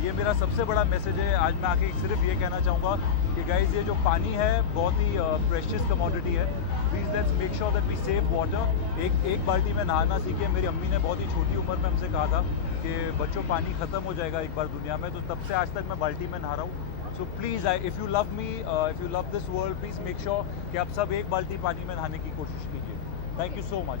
ये मेरा सबसे बड़ा मैसेज है। आज मैं आके सिर्फ ये कहना चाहूँगा कि गाइज ये जो पानी है बहुत ही प्रेशियस कमोडिटी है। Please let's make sure that we save water. एक बाल्टी में नहाना सीखे। मेरी अम्मी ने बहुत ही छोटी उम्र में हमसे कहा था कि बच्चों पानी ख़त्म हो जाएगा एक बार दुनिया में, तो तब से आज तक मैं बाल्टी में नहा रहा हूँ। So please if you love me, if you love this world, please make sure कि आप सब एक बाल्टी पानी में नहाने की कोशिश कीजिए। Thank you so much,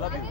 love you.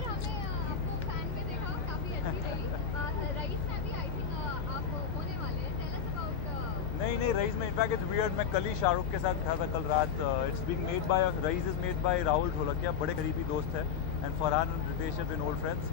नहीं रईस में इनफैक्ट इट्स वियर्ड, मैं कल ही शाहरुख के साथ था कल रात। It's being made by, Raees is made by Rahul Dholakia, बड़े करीबी दोस्त हैं, and Farhan and Ritesh have been old friends.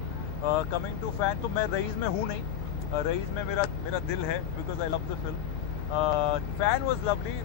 Coming to fan, तो मैं रईस में हूँ नहीं, रईस में मेरा दिल है because I love the film. Fan was lovely.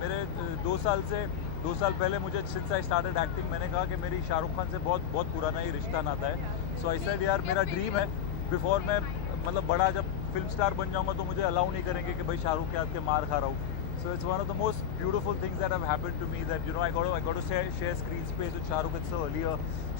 मेरे 2 साल पहले मुझे सिंस आई स्टार्टेड एक्टिंग मैंने कहा कि मेरी शाहरुख खान से बहुत पुराना ही रिश्ता नाता है। सो आई सेड यार मेरा ड्रीम है बिफोर मैं मतलब बड़ा जब फिल्म स्टार बन जाऊंगा तो मुझे अलाउ नहीं करेंगे कि भाई शाहरुख के हाथ के मार खा रहा हूँ। So it's one of the most beautiful things that have happened to me, that you know I got to share screen space with Shahrukh it's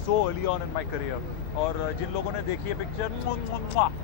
so early on in my career. और जिन लोगों ने देखी है picture,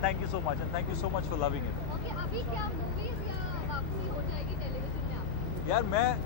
thank you so much, and thank you so much for loving it. Okay, अभी क्या movies या वापसी हो जाएगी टेलीविजन में आपकी? यार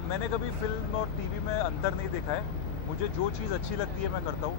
मैंने कभी फिल्म और टीवी में अंतर नहीं देखा है। मुझे जो चीज़ अच्छी लगती है मैं करता हूँ।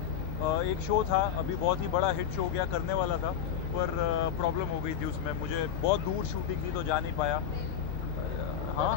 एक शो था अभी बहुत ही बड़ा हिट शो गया, करने वाला था पर प्रॉब्लम हो गई थी उसमें, मुझे बहुत दूर शूटिंग थी तो जा नहीं पाया। हाँ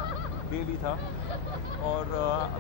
डेली था, और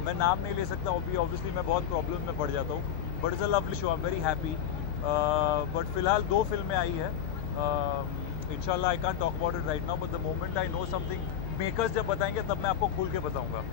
मैं नाम नहीं ले सकता ऑब्वियसली, मैं बहुत प्रॉब्लम में पड़ जाता हूँ। But it's a lovely show, I am very happy. But फिलहाल 2 फिल्में आई है। इंशाल्लाह I can't talk about it right now, but the moment I know something, makers जब बताएंगे तब मैं आपको खुल के बताऊँगा।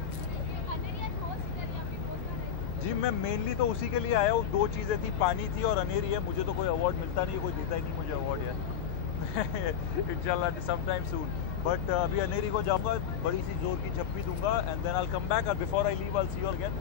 जी मैं मेनली तो उसी के लिए आया हूँ। 2 चीज़ें थी, पानी थी और अनेरी है। मुझे तो कोई अवार्ड मिलता नहीं है, कोई देता ही नहीं मुझे अवार्ड यार। इंशाल्लाह सम टाइम सून। बट अभी अनेरी को जाऊँगा, बड़ी सी जोर की झप्पी दूंगा, and then I come back, before I leave I see you again,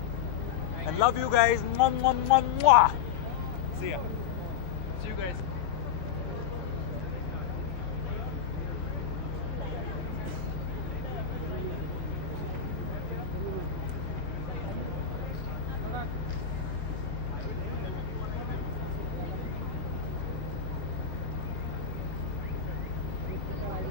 and love you guys. See ya. See you guys.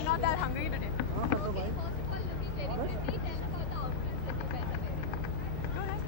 I'm not that hungry today. Okay, first of all, looking very pretty. Tell about the outfits that you guys are wearing. Go ahead.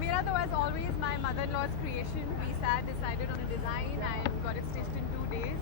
Mera though, as always, my mother-in-law's creation. We decided on a design and got it stitched in 2 days.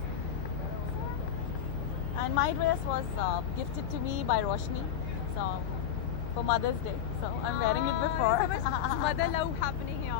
And my dress was gifted to me by Roshni, so for Mother's Day. So I'm wearing it before. So much mother love happening here.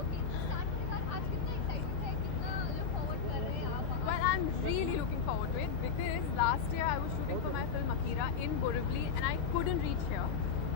Okay, तो star परिवार आज कितना excited है, कितना look forward कर रहे हैं आप? Well, I'm really looking forward to it because last year I was shooting for my film Akira in Borivali and I couldn't reach here.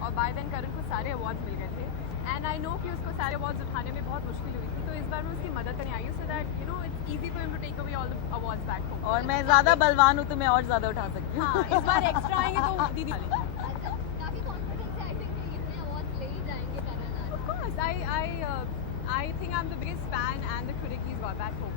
और by then करण को सारे awards मिल गए थे. And I know कि उसको सारे awards उठाने में बहुत मुश्किल हुई थी, तो इस बार मैं उसकी मदद करने आई हूँ so that you know it's easy for him to take away all the awards back home. और मैं ज़्यादा बलवान हूँ तो मैं और ज़्यादा उठा सकती हूँ. हाँ, इस बार extra आएंगे तो दीदी अच्छा, काफी confidence है, I think कि इतने awards ले ही जाएंगे करण आज. Of course, I think I'm the biggest fan and the critic he's got back home,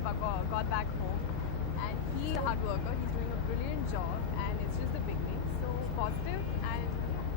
and he's a hard worker. He's doing a brilliant job, and it's just the beginning. So positive, and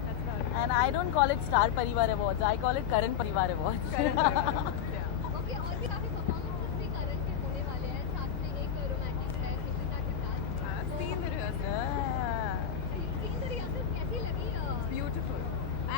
that's about it. And I don't call it Star Parivar Awards. I call it Karan Parivar Awards. Okay, और भी काफी performances भी करण के होने वाले हैं, साथ में एक romantic है निशिता के साथ. Seen the rehearsal. Seen the rehearsal कैसी लगी? Beautiful.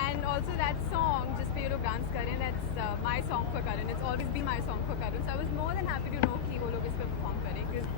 And also that song, Jis Pe Ye Log Dance Kare, that's my song for Karan. It's always been my song for Karan. So I was more than happy to know कि वो लोग इस पे perform करें because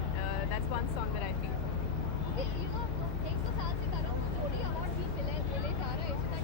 that's one song that I feel for. Okay, you know, 100 साल से करण को जोड़ी award भी मिले जा रहा है, इस तक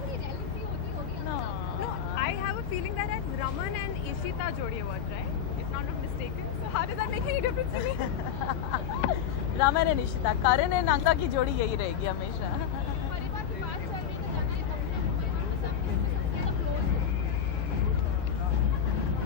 पूरी rally होती होगी. No, I have a feeling that it's Raman and Ishita Jodi Awards, right? If not mistaken. So how does that make any difference to me? Raman and Ishita. Karan and Anka की जोड़ी यही रहेगी हमेशा. परिवार की बात चल रही तो जाना है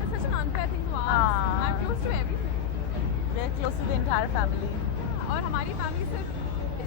It's such an unfair thing to ask. I'm close to everything. We're close to the entire family. और हमारी family सिर्फ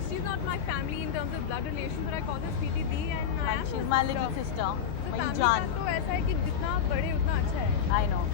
she's not my family in terms of blood relation, but I call her Sweetie Dee and I am She's my little sister. So My family Jaan. का तो ऐसा है कि जितना बड़े उतना अच्छा है. I know.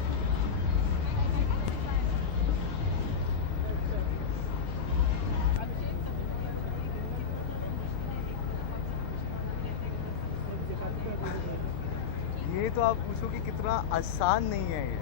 ये तो आप पूछो कि कितना आसान नहीं है ये,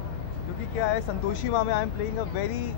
क्योंकि क्या है, संतोषी माँ में I am playing a very,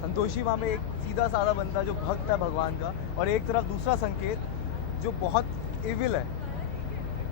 Santoshi माँ में एक सीधा साधा बंदा जो भक्त है भगवान का, और एक तरफ दूसरा संकेत जो बहुत इविल है.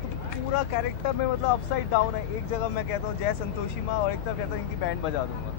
तो पूरा कैरेक्टर में मतलब अपसाइड डाउन है. एक जगह मैं कहता हूँ जय संतोषी माँ और एक तरफ कहता हूँ इनकी बैंड बजा दूंगा.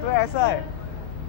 तो ऐसा है.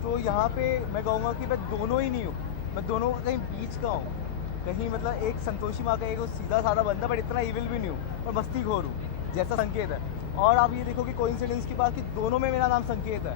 तो यहाँ पे मैं कहूँगा कि मैं दोनों ही नहीं हूँ, मैं दोनों का कहीं बीच का हूँ. कहीं मतलब एक संतोषी माँ का एक सीधा साधा बंदा, बट इतना इविल भी नहीं हूँ, और मस्ती खोर हूँ जैसा संकेत है. और आप ये देखो कि कोइंसिडेंस की बात कि दोनों में मेरा नाम संकेत है.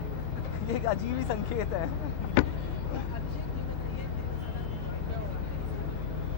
ये एक अजीब ही संकेत है.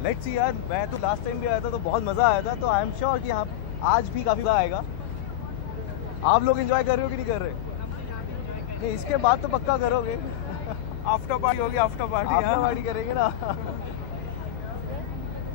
लेट्स सी यार, मैं तो लास्ट टाइम भी आया था तो बहुत मज़ा आया था, तो आई एम श्योर कि यहाँ आज भी काफ़ी मज़ा आएगा. आप लोग एंजॉय कर रहे हो कि नहीं कर रहे? नहीं, इसके बाद तो पक्का करोगे. आफ्टर पार्टी होगी, आफ्टर पार्टी करेंगे ना.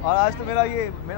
और आज तो मेरा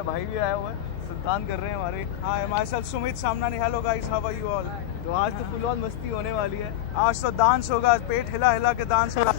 भाई भी आया हुआ है, सुल्तान कर रहे हैं हमारे. हाँ, myself Sumit Samnani. Hello guys, how are you all? तो आज तो फुल ऑन मस्ती होने वाली है. आज तो डांस होगा, पेट हिला हिला के डांस होगा.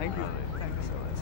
Thank you so much.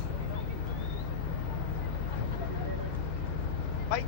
Bye.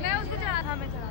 मैं उसको चढ़ा था, मैं चढ़ा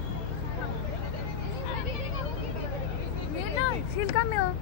ये ना feel come here.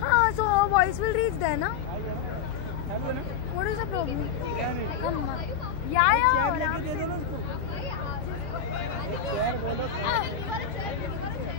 हाँ, so our voice will reach there, ना? What is the problem? Come on.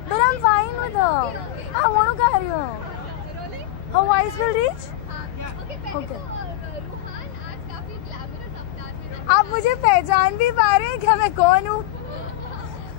But I'm fine with her. I want to carry her. Her voice will reach? Okay. Ruhaan आज काफी ग्लैमरस अवतार में. आप मुझे पहचान भी पा रहे हैं क्या मैं कौन हूँ?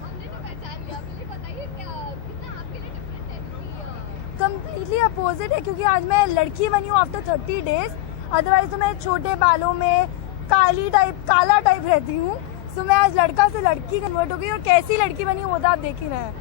हमने तो पहचान लिया. मुझे बताइए कितना आपके लिए डिफरेंट है, क्योंकि कम्प्लीटली अपोजिट है, क्योंकि आज मैं लड़की बनी हूँ आफ्टर 30 डेज. अदरवाइज तो मैं छोटे बालों में काला टाइप रहती हूँ. सो मैं आज लड़का से लड़की कन्वर्ट हो गई, और कैसी लड़की बनी वो तो आप देख ही रहे हैं.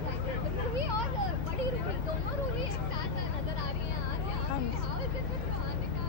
रूही और बड़ी रूही, दोनों रूही एक साथ नजर आ रही हैं आज यहाँ पे. How is it with रोहानिका?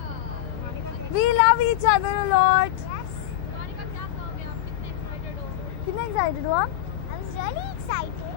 We love each other a lot. रोहानिका, क्या कहोगे आप? कितने एक्साइटेड हो? कितना एक्साइटेड हो आप? I was really excited.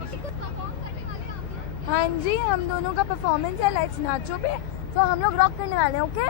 कुछ परफॉर्म करने वाले हैं आप लोग? हाँ जी, हम दोनों का परफॉर्मेंस है लेट्स नाचो पे. तो हम लोग रॉक करने वाले हैं, ओके?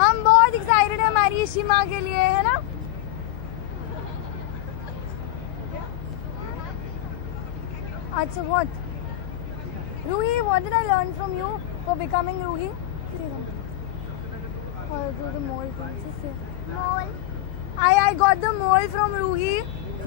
हम बहुत एक्साइटेड हैं हमारी इशिमा के लिए, है ना? अच्छा, what? Ruhi, what did I learn from you for becoming Ruhi? Or do the mole thing? Just say. Mole. I got the mole from Ruhi.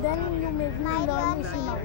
Then you made me learn Ishima.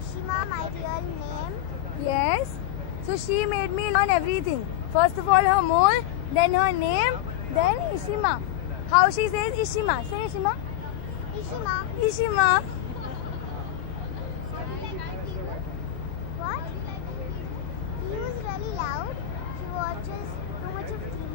Ishima, my real name. Yes. So she made me learn everything. First of all, her mole, then her name, then Ishima. How she says Ishima. Say Ishima. Ishima. Ishima. What? He was really loud. She watches too much of TV.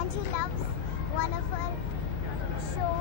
And she loves one of her show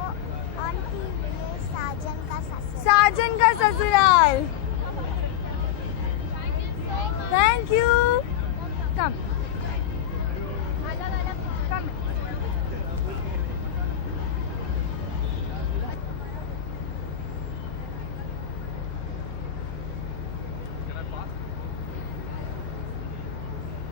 on TV, Sajan Ka Sasural. Sajan Ka Sasural. Thank you. Come. Come.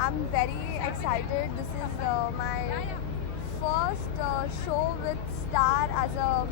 I'm very excited. This is my first show with Star as a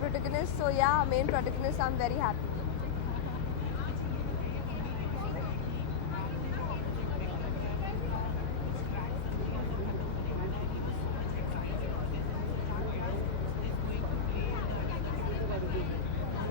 protagonist. So yeah, main protagonist. I'm very happy.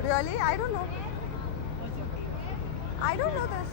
Really? I don't know. I don't know this.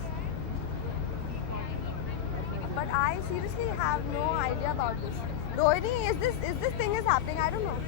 But I seriously have no idea about this. Rohini, is this thing is happening? I don't know.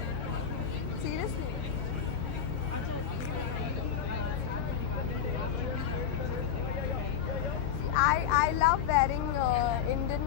Seriously. I love wearing Indian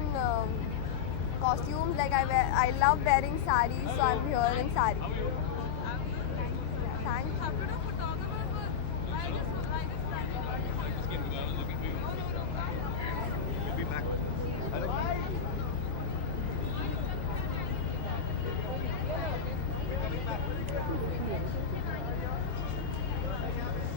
costumes. Like I love wearing saris, so I'm here in sari. Thank you.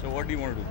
So what do you want to do?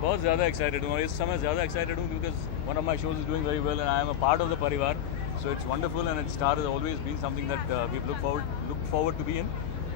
बहुत ज़्यादा excited हूँ इस समय ज़्यादा excited हूँ because one of my shows is doing very well and I am a part of the परिवार so it's wonderful and Star has always been something that we've looked forward to be in,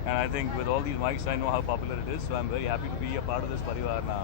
and I think with all these mics I know how popular it is, so I'm very happy to be a part of this parivar now.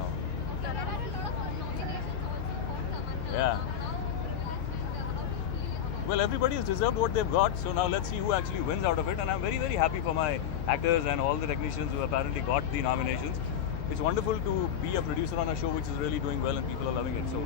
Yeah. Well, everybody has deserved what they've got, so now let's see who actually wins out of it, and I'm very, very happy for my actors and all the technicians who apparently got the nominations. It's wonderful to be a producer on a show which is really doing well and people are loving it, so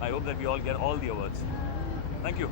I hope that we all get all the awards. Thank you.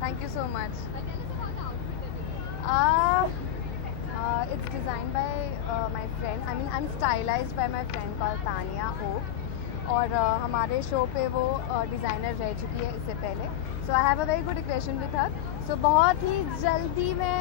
Thank you so much. It's designed by my friend. I mean, I'm stylized by my friend called Tanya O. और हमारे show पे वो designer रह चुकी है इससे पहले. So I have a very good equation with her. सो बहुत ही जल्दी में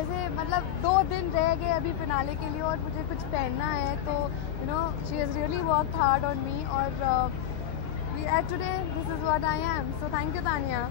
ऐसे मतलब 2 दिन रह गए अभी फिनाले के लिए और मुझे कुछ पहनना है, तो you know she has really worked hard on me और we are today this is what I am. So thank you Tania.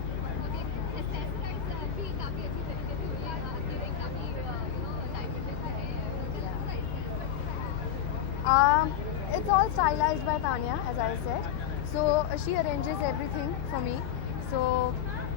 It's all stylized by Tanya, as I said. So she arranges everything for me. So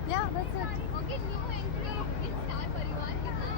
yeah, that's it. Okay, new entry in Star परिवार कितना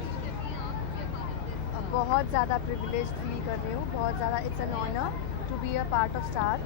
feel करती हैं आप ये part of this? बहुत ज़्यादा privileged feel कर रही हूँ. बहुत ज़्यादा it's an honor to be a part of Star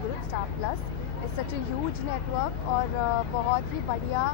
Group, Star Plus. It's such a huge network और बहुत ही बढ़िया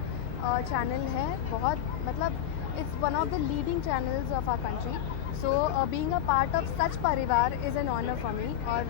channel है. बहुत मतलब it's one of the leading channels of our country. So being a part of such परिवार is an honor for me. और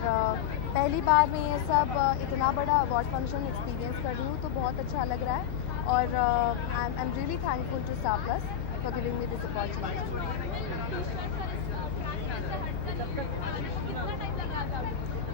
पहली बार मैं ये सब इतना बड़ा अवार्ड फंक्शन एक्सपीरियंस कर रही हूँ, तो बहुत अच्छा लग रहा है. और I am really thankful to star plus for giving me this opportunity.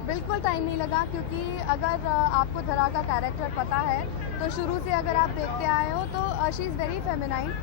बिल्कुल टाइम नहीं लगा, क्योंकि अगर आपको धरा का कैरेक्टर पता है तो शुरू से अगर आप देखते आए हो तो she is very feminine.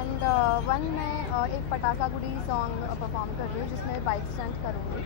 And one मैं एक पटाखा गुड़ी सॉन्ग परफॉर्म कर रही हूँ जिसमें बाइक स्टंट करूँगी.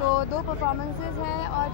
तो 2 परफॉर्मेंसेज हैं और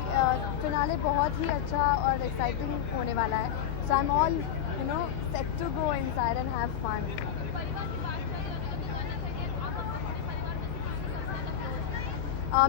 फिनाले बहुत ही अच्छा और एक्साइटिंग होने वाला है. So I am all you know set to go inside and have fun.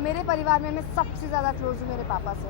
मेरे परिवार में मैं सबसे ज़्यादा क्लोज हूँ मेरे पापा से.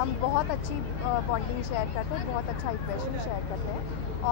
हम बहुत अच्छी बॉन्डिंग शेयर करते हैं, बहुत अच्छा इक्वेशन शेयर करते हैं.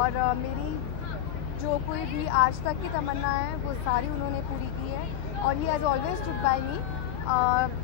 और मेरी जो कोई भी आज तक की तमन्ना है वो सारी उन्होंने पूरी की है. और he has always stood by me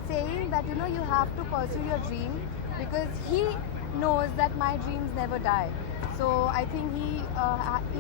saying that you know you have to pursue your dream because he knows that my dreams never die. So I think he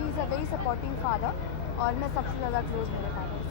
is a very supporting father. और मैं सबसे ज़्यादा close मेरे father से.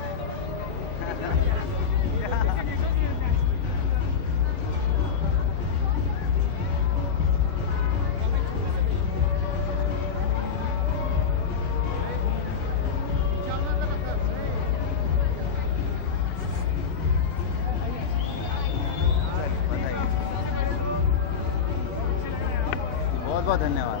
बहुत धन्यवाद.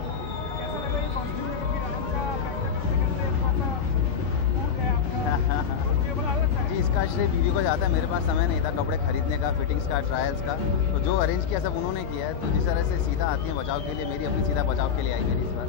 जी इसका श्रेय बीवी को जाता है. मेरे पास समय नहीं था कपड़े खरीदने का, फिटिंग्स का, ट्रायल्स का. तो जो अरेंज किया सब उन्होंने किया है. तो जिस तरह से सीधा आती है बचाव के लिए, मेरी अपनी सीधा बचाव के लिए आई मेरी इस बार.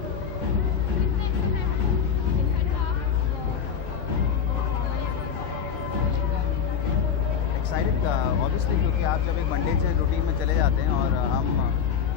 एक्साइटेड ऑब्वियसली, क्योंकि आप जब एक वनडे से रूटीन में चले जाते हैं और हम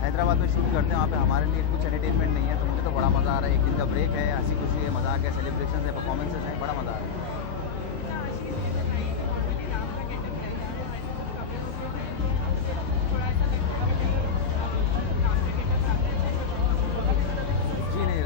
हैदराबाद में शूट करते हैं, वहाँ पे हमारे लिए कुछ एंटरटेनमेंट नहीं है. तो मुझे तो बड़ा मज़ा आ रहा है. एक दिन का ब्रेक है, हंसी खुशी है, मजाक है, सेलिब्रेशन है, परफॉर्मेंसेस हैं, बड़ा मज़ा आ रहा है. जी नहीं,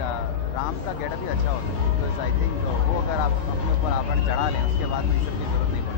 राम का गेटअप ही अच्छा होता है. बिकॉज आई थिंक वो अगर आप अपने ऊपर आवरण चढ़ा लें उसके बाद में इस सब की जरूरत नहीं पड़ती.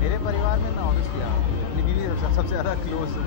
मेरे परिवार में मैं ऑब्वियसली अपनी बीवी सबसे ज़्यादा क्लोज हूँ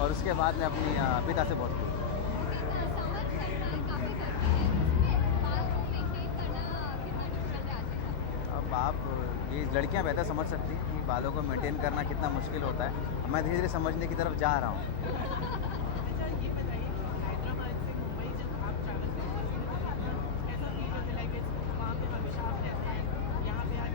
और उसके बाद मैं अपनी पिता से बहुत क्लोज हूँ. अब आप ये लड़कियाँ बेहतर समझ सकती हैं कि बालों को मेंटेन करना कितना मुश्किल होता है. मैं धीरे धीरे समझने की तरफ जा रहा हूँ.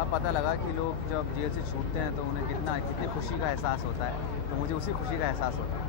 अब पता लगा कि लोग जब जेल से छूटते हैं तो उन्हें कितनी खुशी का एहसास होता है. तो मुझे उसी खुशी का एहसास होता है.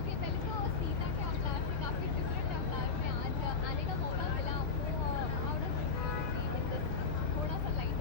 ओके, पहले तो सीता के अवतार से काफी डिफरेंट अवतार में आज आने का मौका मिला आपको, how does it feel in this, थोड़ा सा लाइट?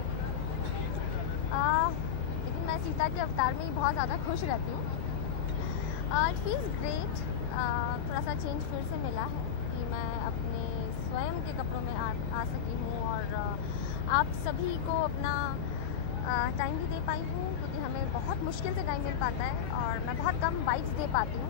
लेकिन मैं सीता के अवतार में ही बहुत ज़्यादा खुश रहती हूँ। It feels great. थोड़ा सा चेंज फिर से मिला है कि मैं अपने स्वयं के कपड़ों में आ सकी हूँ और आप सभी को अपना टाइम भी दे पाई हूँ, क्योंकि हमें बहुत मुश्किल से टाइम मिल पाता है और मैं बहुत कम वाइब्स दे पाती हूँ।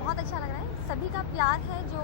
बहुत अच्छा लग रहा है, सभी का प्यार है जो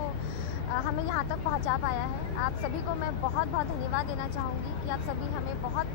हमें यहाँ तक पहुँचा पाया है। आप सभी को मैं बहुत बहुत धन्यवाद देना चाहूँगी कि आप सभी हमें बहुत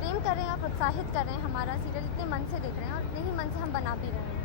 प्रेम कर रहे हैं और प्रोत्साहित कर रहे हैं। हमारा सीरियल इतने मन से देख रहे हैं और इतने ही मन से हम बना भी रहे हैं।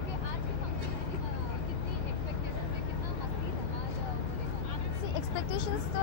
ओके, आज के फंक्शन में कितनी एक्सपेक्टेशन है, कितना मस्ती धमाल करेगा? एक्सपेक्टेशंस तो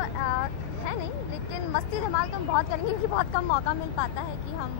है नहीं, लेकिन मस्ती धमाल तो हम बहुत करेंगे क्योंकि बहुत कम मौका मिल पाता है कि हम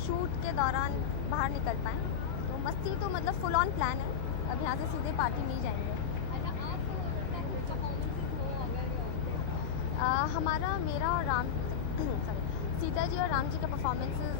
शूट के दौरान बाहर निकल पाएँ। तो मस्ती तो मतलब फुल ऑन प्लान है, अब यहाँ से सीधे पार्टी नहीं जाएंगे। अच्छा, आज तो परफॉर्मेंसेस हो अगर हमारा मेरा और सॉरी सीता जी और राम जी का परफॉर्मेंसेस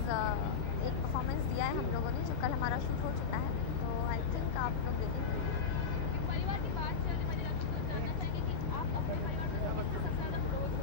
एक परफॉर्मेंस दिया है हम लोगों ने, जो कल हमारा शूट हो चुका है। तो आई थिंक आप लोग देखेंगे। परिवार की बात चलने वाली है, तो जानना चाहेंगे कि आप अपने परिवार में सबसे ज़्यादा क्लोज हो?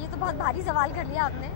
ये तो बहुत भारी सवाल कर लिया आपने।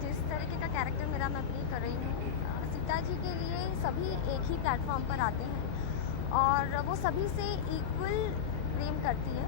जिस तरीके का कैरेक्टर मेरा मैं प्ले कर रही हूँ, सीता जी के लिए सभी एक ही प्लेटफॉर्म पर आते हैं और वो सभी से इक्वल प्रेम करती है।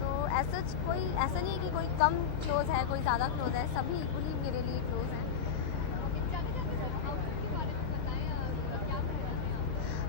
तो ऐसा नहीं है कि कोई कम क्लोज है, कोई ज़्यादा क्लोज है, सभी इक्वली मेरे लिए क्लोज हैं।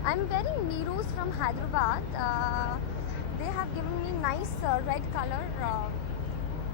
I am wearing Neeru's from Hyderabad. They have given me nice red colour,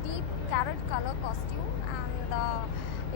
deep carrot color costume, and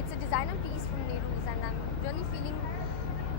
it's a designer piece from Nehruz, and I'm really feeling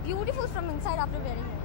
beautiful from inside after wearing it.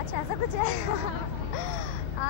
अच्छा ऐसा कुछ है?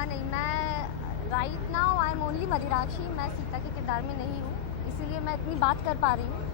नहीं, मैं right now I am only Madirakshi, मैं सीता के किरदार में नहीं हूँ, इसीलिए मैं इतनी बात कर पा रही हूँ।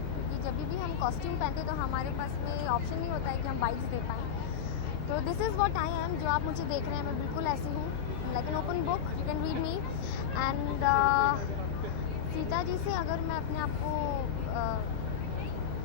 जब भी हम कॉस्ट्यूम पहनते तो हमारे पास में ऑप्शन नहीं होता है कि हम वाइब्स दे पाएँ। तो this is what I M, जो आप मुझे देख रहे हैं मैं बिल्कुल ऐसी हूँ, like an open book, you can read me. And Sita ji से अगर मैं अपने आप को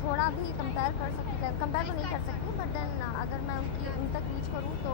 थोड़ा भी कंपेयर कर सकती, कंपेयर तो नहीं कर सकती, बट देन अगर मैं उन तक रीच करूँ तो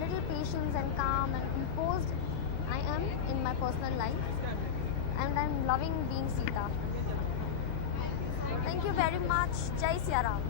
लिटिल पेशेंस एंड काम and composed I am in my personal life, and I am loving being Sita. Thank you very much. Jai Siya Ram.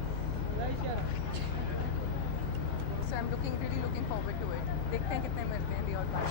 So I'm really looking forward to it. देखते हैं कितने मिलते हैं और बात।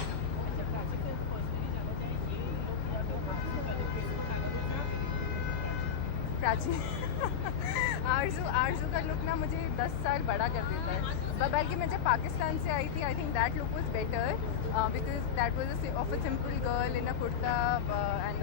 प्राची आरजू का लुक ना मुझे 10 साल बड़ा कर देता है, बल्कि मैं जब पाकिस्तान से आई थी I think that look was better because that was of a simple girl in a kurta and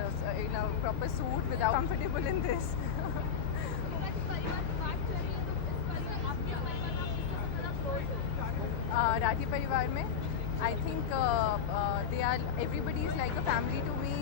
in a proper suit without comfortable in this. Rathi परिवार में I think they are everybody is like a family to me.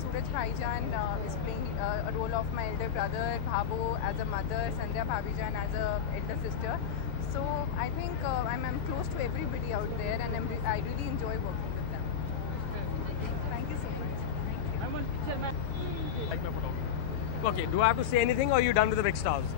Suraj Bhaijan is playing a role of my elder brother, Bhabo as a mother, Sandhya Bhabijan as a elder sister. So I think I'm close to everybody out there, and I really enjoy working with them. Thank you so much. I want picture man. Like my photo. Okay, do I have to say anything or are you done with the big stars?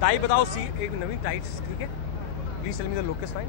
Tie बताओ सी एक नवीन tights ठीक है, please tell me the look is fine.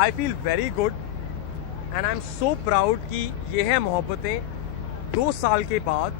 I feel very good and I am so proud कि ये है मोहब्बतें 2 साल के बाद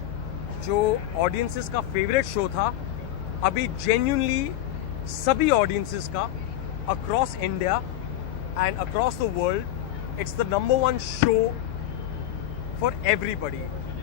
जो ऑडियंसेस का फेवरेट शो था अभी जेन्युइनली सभी ऑडियंसेस का across India and across the world it's the number 1 show for everybody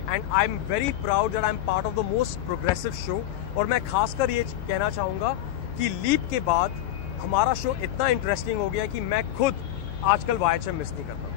and I am very proud that I am part of the most progressive show. और मैं खासकर ये कहना चाहूँगा कि लीप के बाद हमारा शो इतना इंटरेस्टिंग हो गया कि मैं खुद आजकल YHM मिस नहीं करता।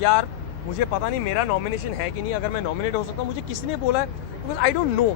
यार मुझे पता नहीं मेरा नॉमिनेशन है कि नहीं, अगर मैं नॉमिनेट हो सकता हूँ मुझे किसने बोला है, because I don't know,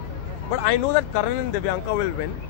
but I know that Karan and Divyanka will win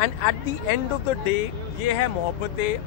and at the end of the day Yeh Hai Mohabbatein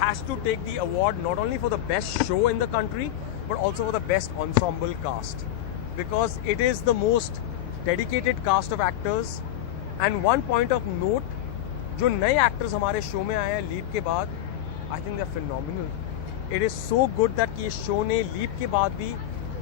has to take the award not only for the best show in the country but also for the best ensemble cast because it is the most dedicated cast of actors and one point of note जो नए actors हमारे show में आए हैं leap के बाद I think they are phenomenal. It is so good that कि इस शो ने लीप के बाद भी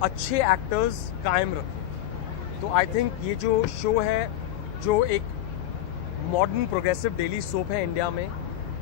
अच्छे एक्टर्स कायम रखे। तो आई थिंक ये जो शो है जो एक मॉडर्न प्रोग्रेसिव डेली सोप है इंडिया में,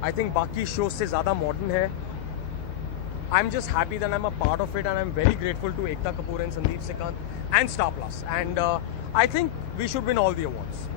आई थिंक बाकी शो से ज़्यादा मॉडर्न है। I am just happy that I am a part of it and I am very grateful to Ekta Kapoor and Sandeep Sikand and star plus and I think we should win all the awards.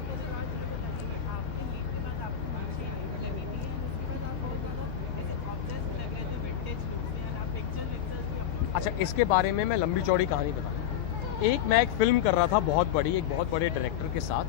अच्छा, इसके बारे में मैं लंबी चौड़ी कहानी बताऊँ। मैं एक फिल्म कर रहा था बहुत बड़ी, एक बहुत बड़े डायरेक्टर के साथ,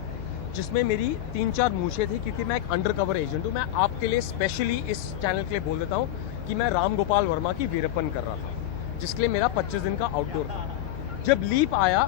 जिसमें मेरी 3-4 मूछें थी क्योंकि मैं एक अंडरकवर एजेंट हूँ। मैं आपके लिए स्पेशली इस चैनल के लिए बोल देता हूँ कि मैं राम गोपाल वर्मा की वीरप्पन कर रहा था, जिसके लिए मेरा 25 दिन का आउटडोर था। जब लीप आया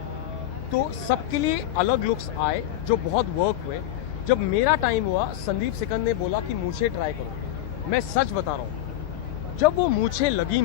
तो सबके लिए अलग लुक्स आए जो बहुत वर्क हुए। जब मेरा टाइम हुआ संदीप सिकंद ने बोला कि मूछें ट्राई करो। मैं सच बता रहा हूँ, जब वो मूछें लगी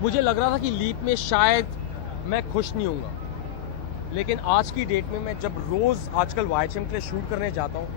मुझे लग रहा था कि लीप में शायद मैं खुश नहीं होऊंगा, लेकिन आज की डेट में मैं जब रोज़ आजकल YHM के लिए शूट करने जाता हूँ,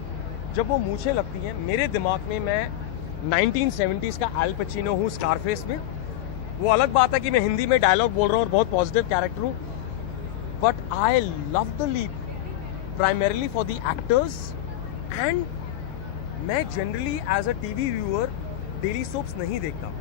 जब वो मूछें लगती हैं मेरे दिमाग में मैं 1970s का एल पचिनो हूँ स्कारफेस में। वो अलग बात है कि मैं हिंदी में डायलॉग बोल रहा हूँ और बहुत पॉजिटिव कैरेक्टर हूँ, but I love the leap primarily for the actors and मैं generally as a TV viewer daily soaps नहीं देखता,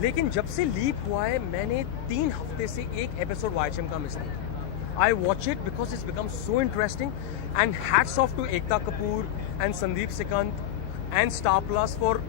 लेकिन जब से लीप हुआ है मैंने 3 हफ्ते से एक एपिसोड YHM का मिस नहीं किया। I watch it because it's become so interesting and hats off to Ekta Kapoor and Sandeep Sikand and star plus for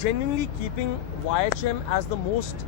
genuinely keeping YHM as the most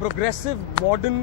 progressive, modern,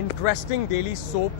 interesting daily soap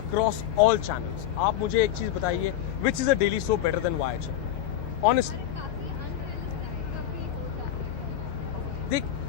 across all channels. आप मुझे एक चीज़ बताइए, which is a daily soap better than YHM? Honestly.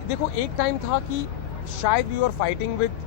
देखो एक time था कि शायद we were fighting with,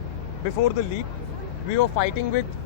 before the leap, we were fighting with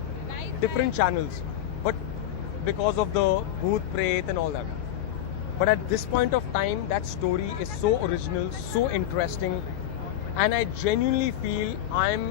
different channels, but because of the Bhoot Pret and all that. But at this point of time, that story is so original, so interesting, and I genuinely feel I'm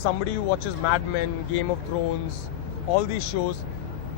somebody who watches Mad Men, Game of Thrones, all these shows.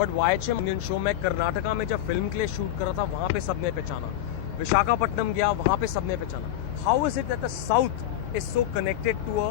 But YHM Indian show मैं कर्नाटका में जब film के लिए shoot कर रहा था वहाँ पे सबने पहचाना, विशाखापट्टनम गया वहाँ पे सबने पहचाना। How is it that the South is so connected to a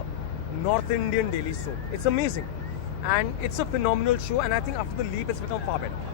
North Indian daily soap? It's amazing, and it's a phenomenal show, and I think after the leap, it's become far better.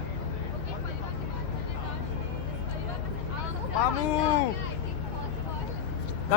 मामू,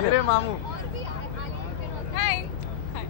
मेरे मामू। Hi.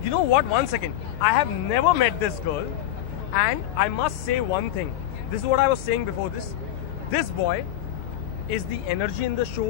You know what? One second. I have never met this girl, and I must say one thing. This is what I was saying before this. This boy is the energy in the show.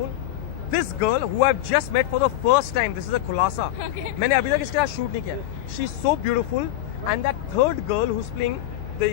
This girl, who I've just met for the first time, this is a khulasa. Okay. मैंने अभी तक इसके साथ shoot नहीं किया. She's so beautiful, and that third girl who's playing the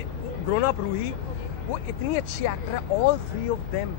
grown-up Ruhi, वो इतनी अच्छी actor है. All 3 of them.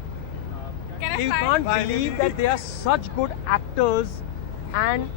You can't believe that they are such good actors, and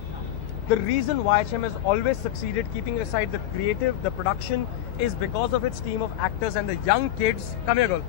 the reason YHM has always succeeded, keeping aside the creative, the production, is because of its team of actors and the young kids. Come here, girl.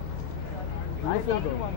Beautiful girl.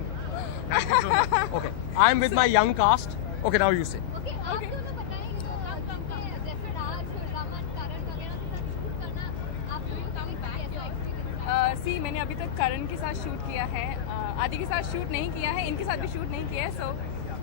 Thank you so much. Okay, I'm with my young cast. Okay, now you say. Okay, आप दोनों बताएं जैसे राज, रमन, करण वगैरह के साथ shoot करना, आप लोगों का कैसा एक्सपीरियंस? सी मैंने अभी तक करण के साथ शूट किया है, आदि के साथ शूट नहीं किया है, इनके साथ भी शूट नहीं किया है, सो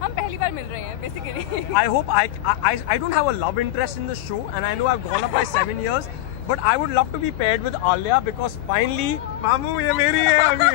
हम पहली बार मिल रहे हैं basically. I hope I don't have a love interest in the show, and I know I've gone up by 7 years, but I would love to be paired with Alia because finally मामू ये मेरी है अभी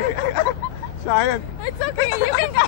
शायद It's okay, you can go.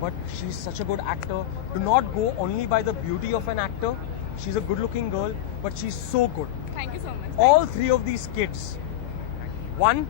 but she's such a good actor. Do not go only by the beauty of an actor. She's a good looking girl, but she's so good. Thank you so much. All three of these kids, 1,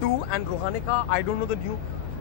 2 and Rohanika, I don't know the new,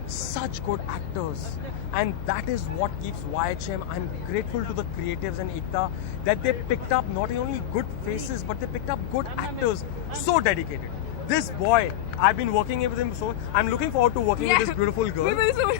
such good actors, and that is what keeps YHM. I'm grateful to the creatives and Ekta that they picked up not only good faces but they picked up good actors, so dedicated. This boy, I've been working with him, so I'm looking forward to working with this beautiful girl. We will soon.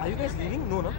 Are you guys leaving? No. No.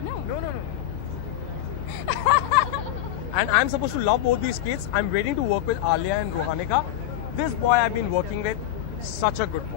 And I'm supposed to love both these kids. I'm waiting to work with Alia and Rohanika. This boy I've been working with, such a good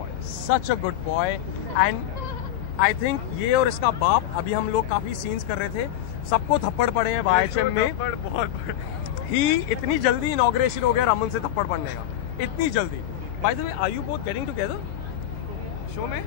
boy. And I think ये और इसका बाप, अभी हम लोग काफी scenes कर रहे थे, सबको थप्पड़ पड़े हैं YHM में. ही इतनी जल्दी इनॉग्रेशन हो गया रमन से थप्पड़ पड़ने का, इतनी जल्दी. By the way, are you both getting together? Show में?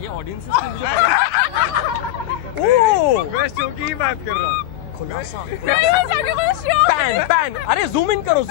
ये ऑडियंसेस को मुझे ओह मैं शो की ही बात कर रहा हूँ. खुलासा. Pan. अरे जूम इन करो,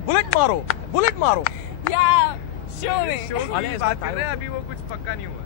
बुलेट मारो. Yeah, show me. शो की बात कर रहे हैं, अभी वो कुछ पक्का नहीं हुआ.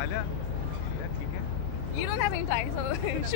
आलिया ठीक है. You don't have any time, so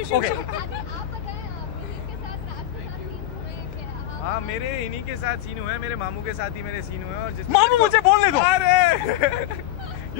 shoo. Okay. आप बताएं मिहिर के साथ राज के साथ सीन हुए क्या? हाँ मेरे इन्हीं के साथ सीन हुए हैं, मेरे मामू के साथ ही मेरे सीन हुए हैं और जिस मामू मुझे बोलने दो. अरे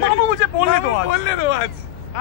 मामू मुझे बोलने दो आज.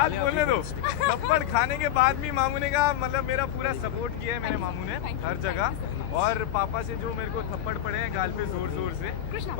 आज बोलने दो. थप्पड़ खाने के बाद भी मामू ने कहा, मतलब मेरा पूरा सपोर्ट किया है मेरे मामू ने हर जगह. और पापा से जो मेरे को थप्पड़ पड़े हैं गाल पे जोर से,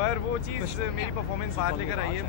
पर वो चीज़ मेरी परफॉर्मेंस बाहर लेकर आई है.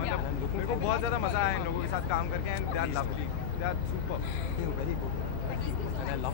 मतलब मेरे को बहुत ज़्यादा मज़ा आया इन लोगों के साथ काम करके. And they are lovely, they are super. Very good.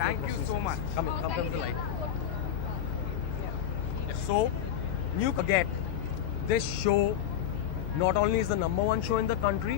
Thank you so much. Come to the light. So, you forget, this show not only is the #1 show in the country,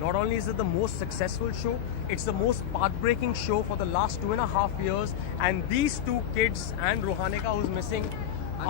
not only is it the most successful show, it's the most path-breaking show for the last 2.5 years. And these two kids and Rohanika, who's missing,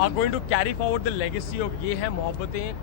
are going to carry forward the legacy of Ye Hai Mohabbatein.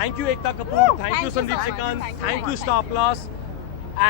Thank you, Ekta Kapoor. Thank you, Sandeep Sikand. Thank you, Star Plus.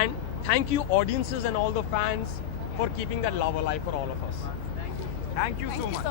And thank you, audiences and all the fans, for keeping that love alive for all of us. Thank you so much.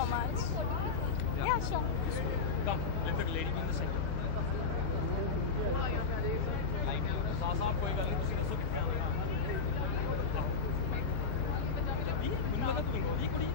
Yeah, sure. Come, let the lady be in the center. साहब कोई गल नहीं, तुसी दसो कित्थे आना. मैनूं लगा तू इंग्लिश कुड़ी.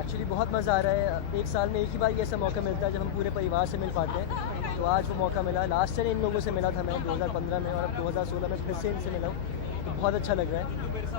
एक्चुअली बहुत मज़ा आ रहा है. एक साल में एक ही बार ये ऐसा मौका मिलता है जब हम पूरे परिवार से मिल पाते हैं. तो आज वो मौका मिला. लास्ट ईयर इन लोगों से मिला था मैं 2015 में, और अब 2016 में फिर से इनसे मिला हूँ. तो बहुत अच्छा लग रहा है.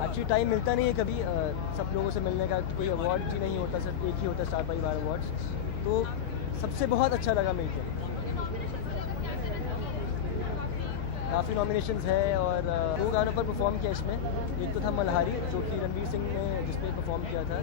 एक्चुअली टाइम मिलता नहीं है कभी सब लोगों से मिलने का. कोई अवार्ड ही नहीं होता, सिर्फ एक ही होता स्टार परिवार अवार्ड्स. तो सबसे बहुत अच्छा लगा मिलकर. काफ़ी नॉमिनेशंस है और 2 गानों पर परफॉर्म किया इसमें. एक तो था मल्हारी जो कि रणवीर सिंह ने जिसपे परफॉर्म किया था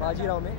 बाजीराव में.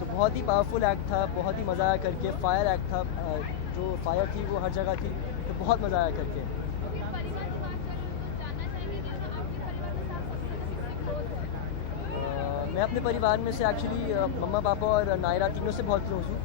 तो बहुत ही पावरफुल एक्ट था, बहुत ही मज़ा आया करके. फायर एक्ट था, जो फायर थी वो हर जगह थी, तो बहुत मज़ा आया करके. मैं अपने परिवार में से एक्चुअली मम्मा पापा और नायरा तीनों से बहुत क्लोज हूँ.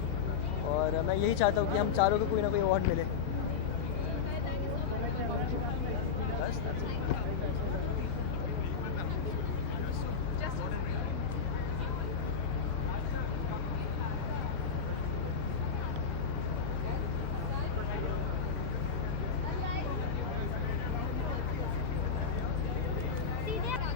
और मैं यही चाहता हूँ कि हम चारों को कोई ना कोई अवार्ड मिले.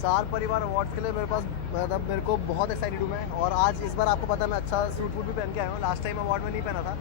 स्टार परिवार अवार्ड्स के लिए मेरे पास मतलब मेरे को बहुत एक्साइटेड हूँ मैं. और आज इस बार आपको पता है मैं अच्छा सूट वूट भी पहन के आया हूँ. लास्ट टाइम अवार्ड में नहीं पहना था.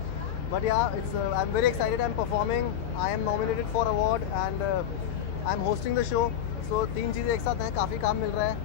But yeah it's I am very excited. I am performing, I am nominated for award and I am hosting the show. So 3 चीज़ें एक साथ हैं, काफ़ी काम मिल रहा है.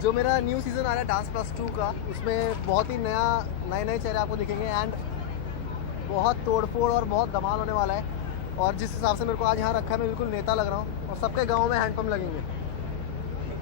जो मेरा न्यू सीज़न आ रहा है डांस प्लस 2 का, उसमें बहुत ही नए चेहरे आपको दिखेंगे. एंड बहुत तोड़फोड़ और बहुत धमाल होने वाला है. और जिस हिसाब से मेरे को आज यहाँ रखा है, मैं बिल्कुल नेता लग रहा हूँ. और सबके गाँव में हैंडपम्प लगेंगे.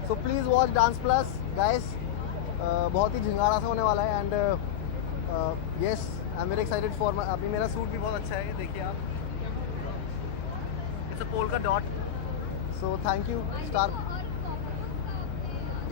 So please watch dance plus guys. बहुत ही झिंगाड़ा सा होने वाला है. And yes I am very excited for अभी मेरा सूट भी बहुत अच्छा है, ये देखिए आप, it's a polka dot, so thank you star.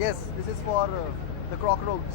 Yes this is for the क्रॉकरोच.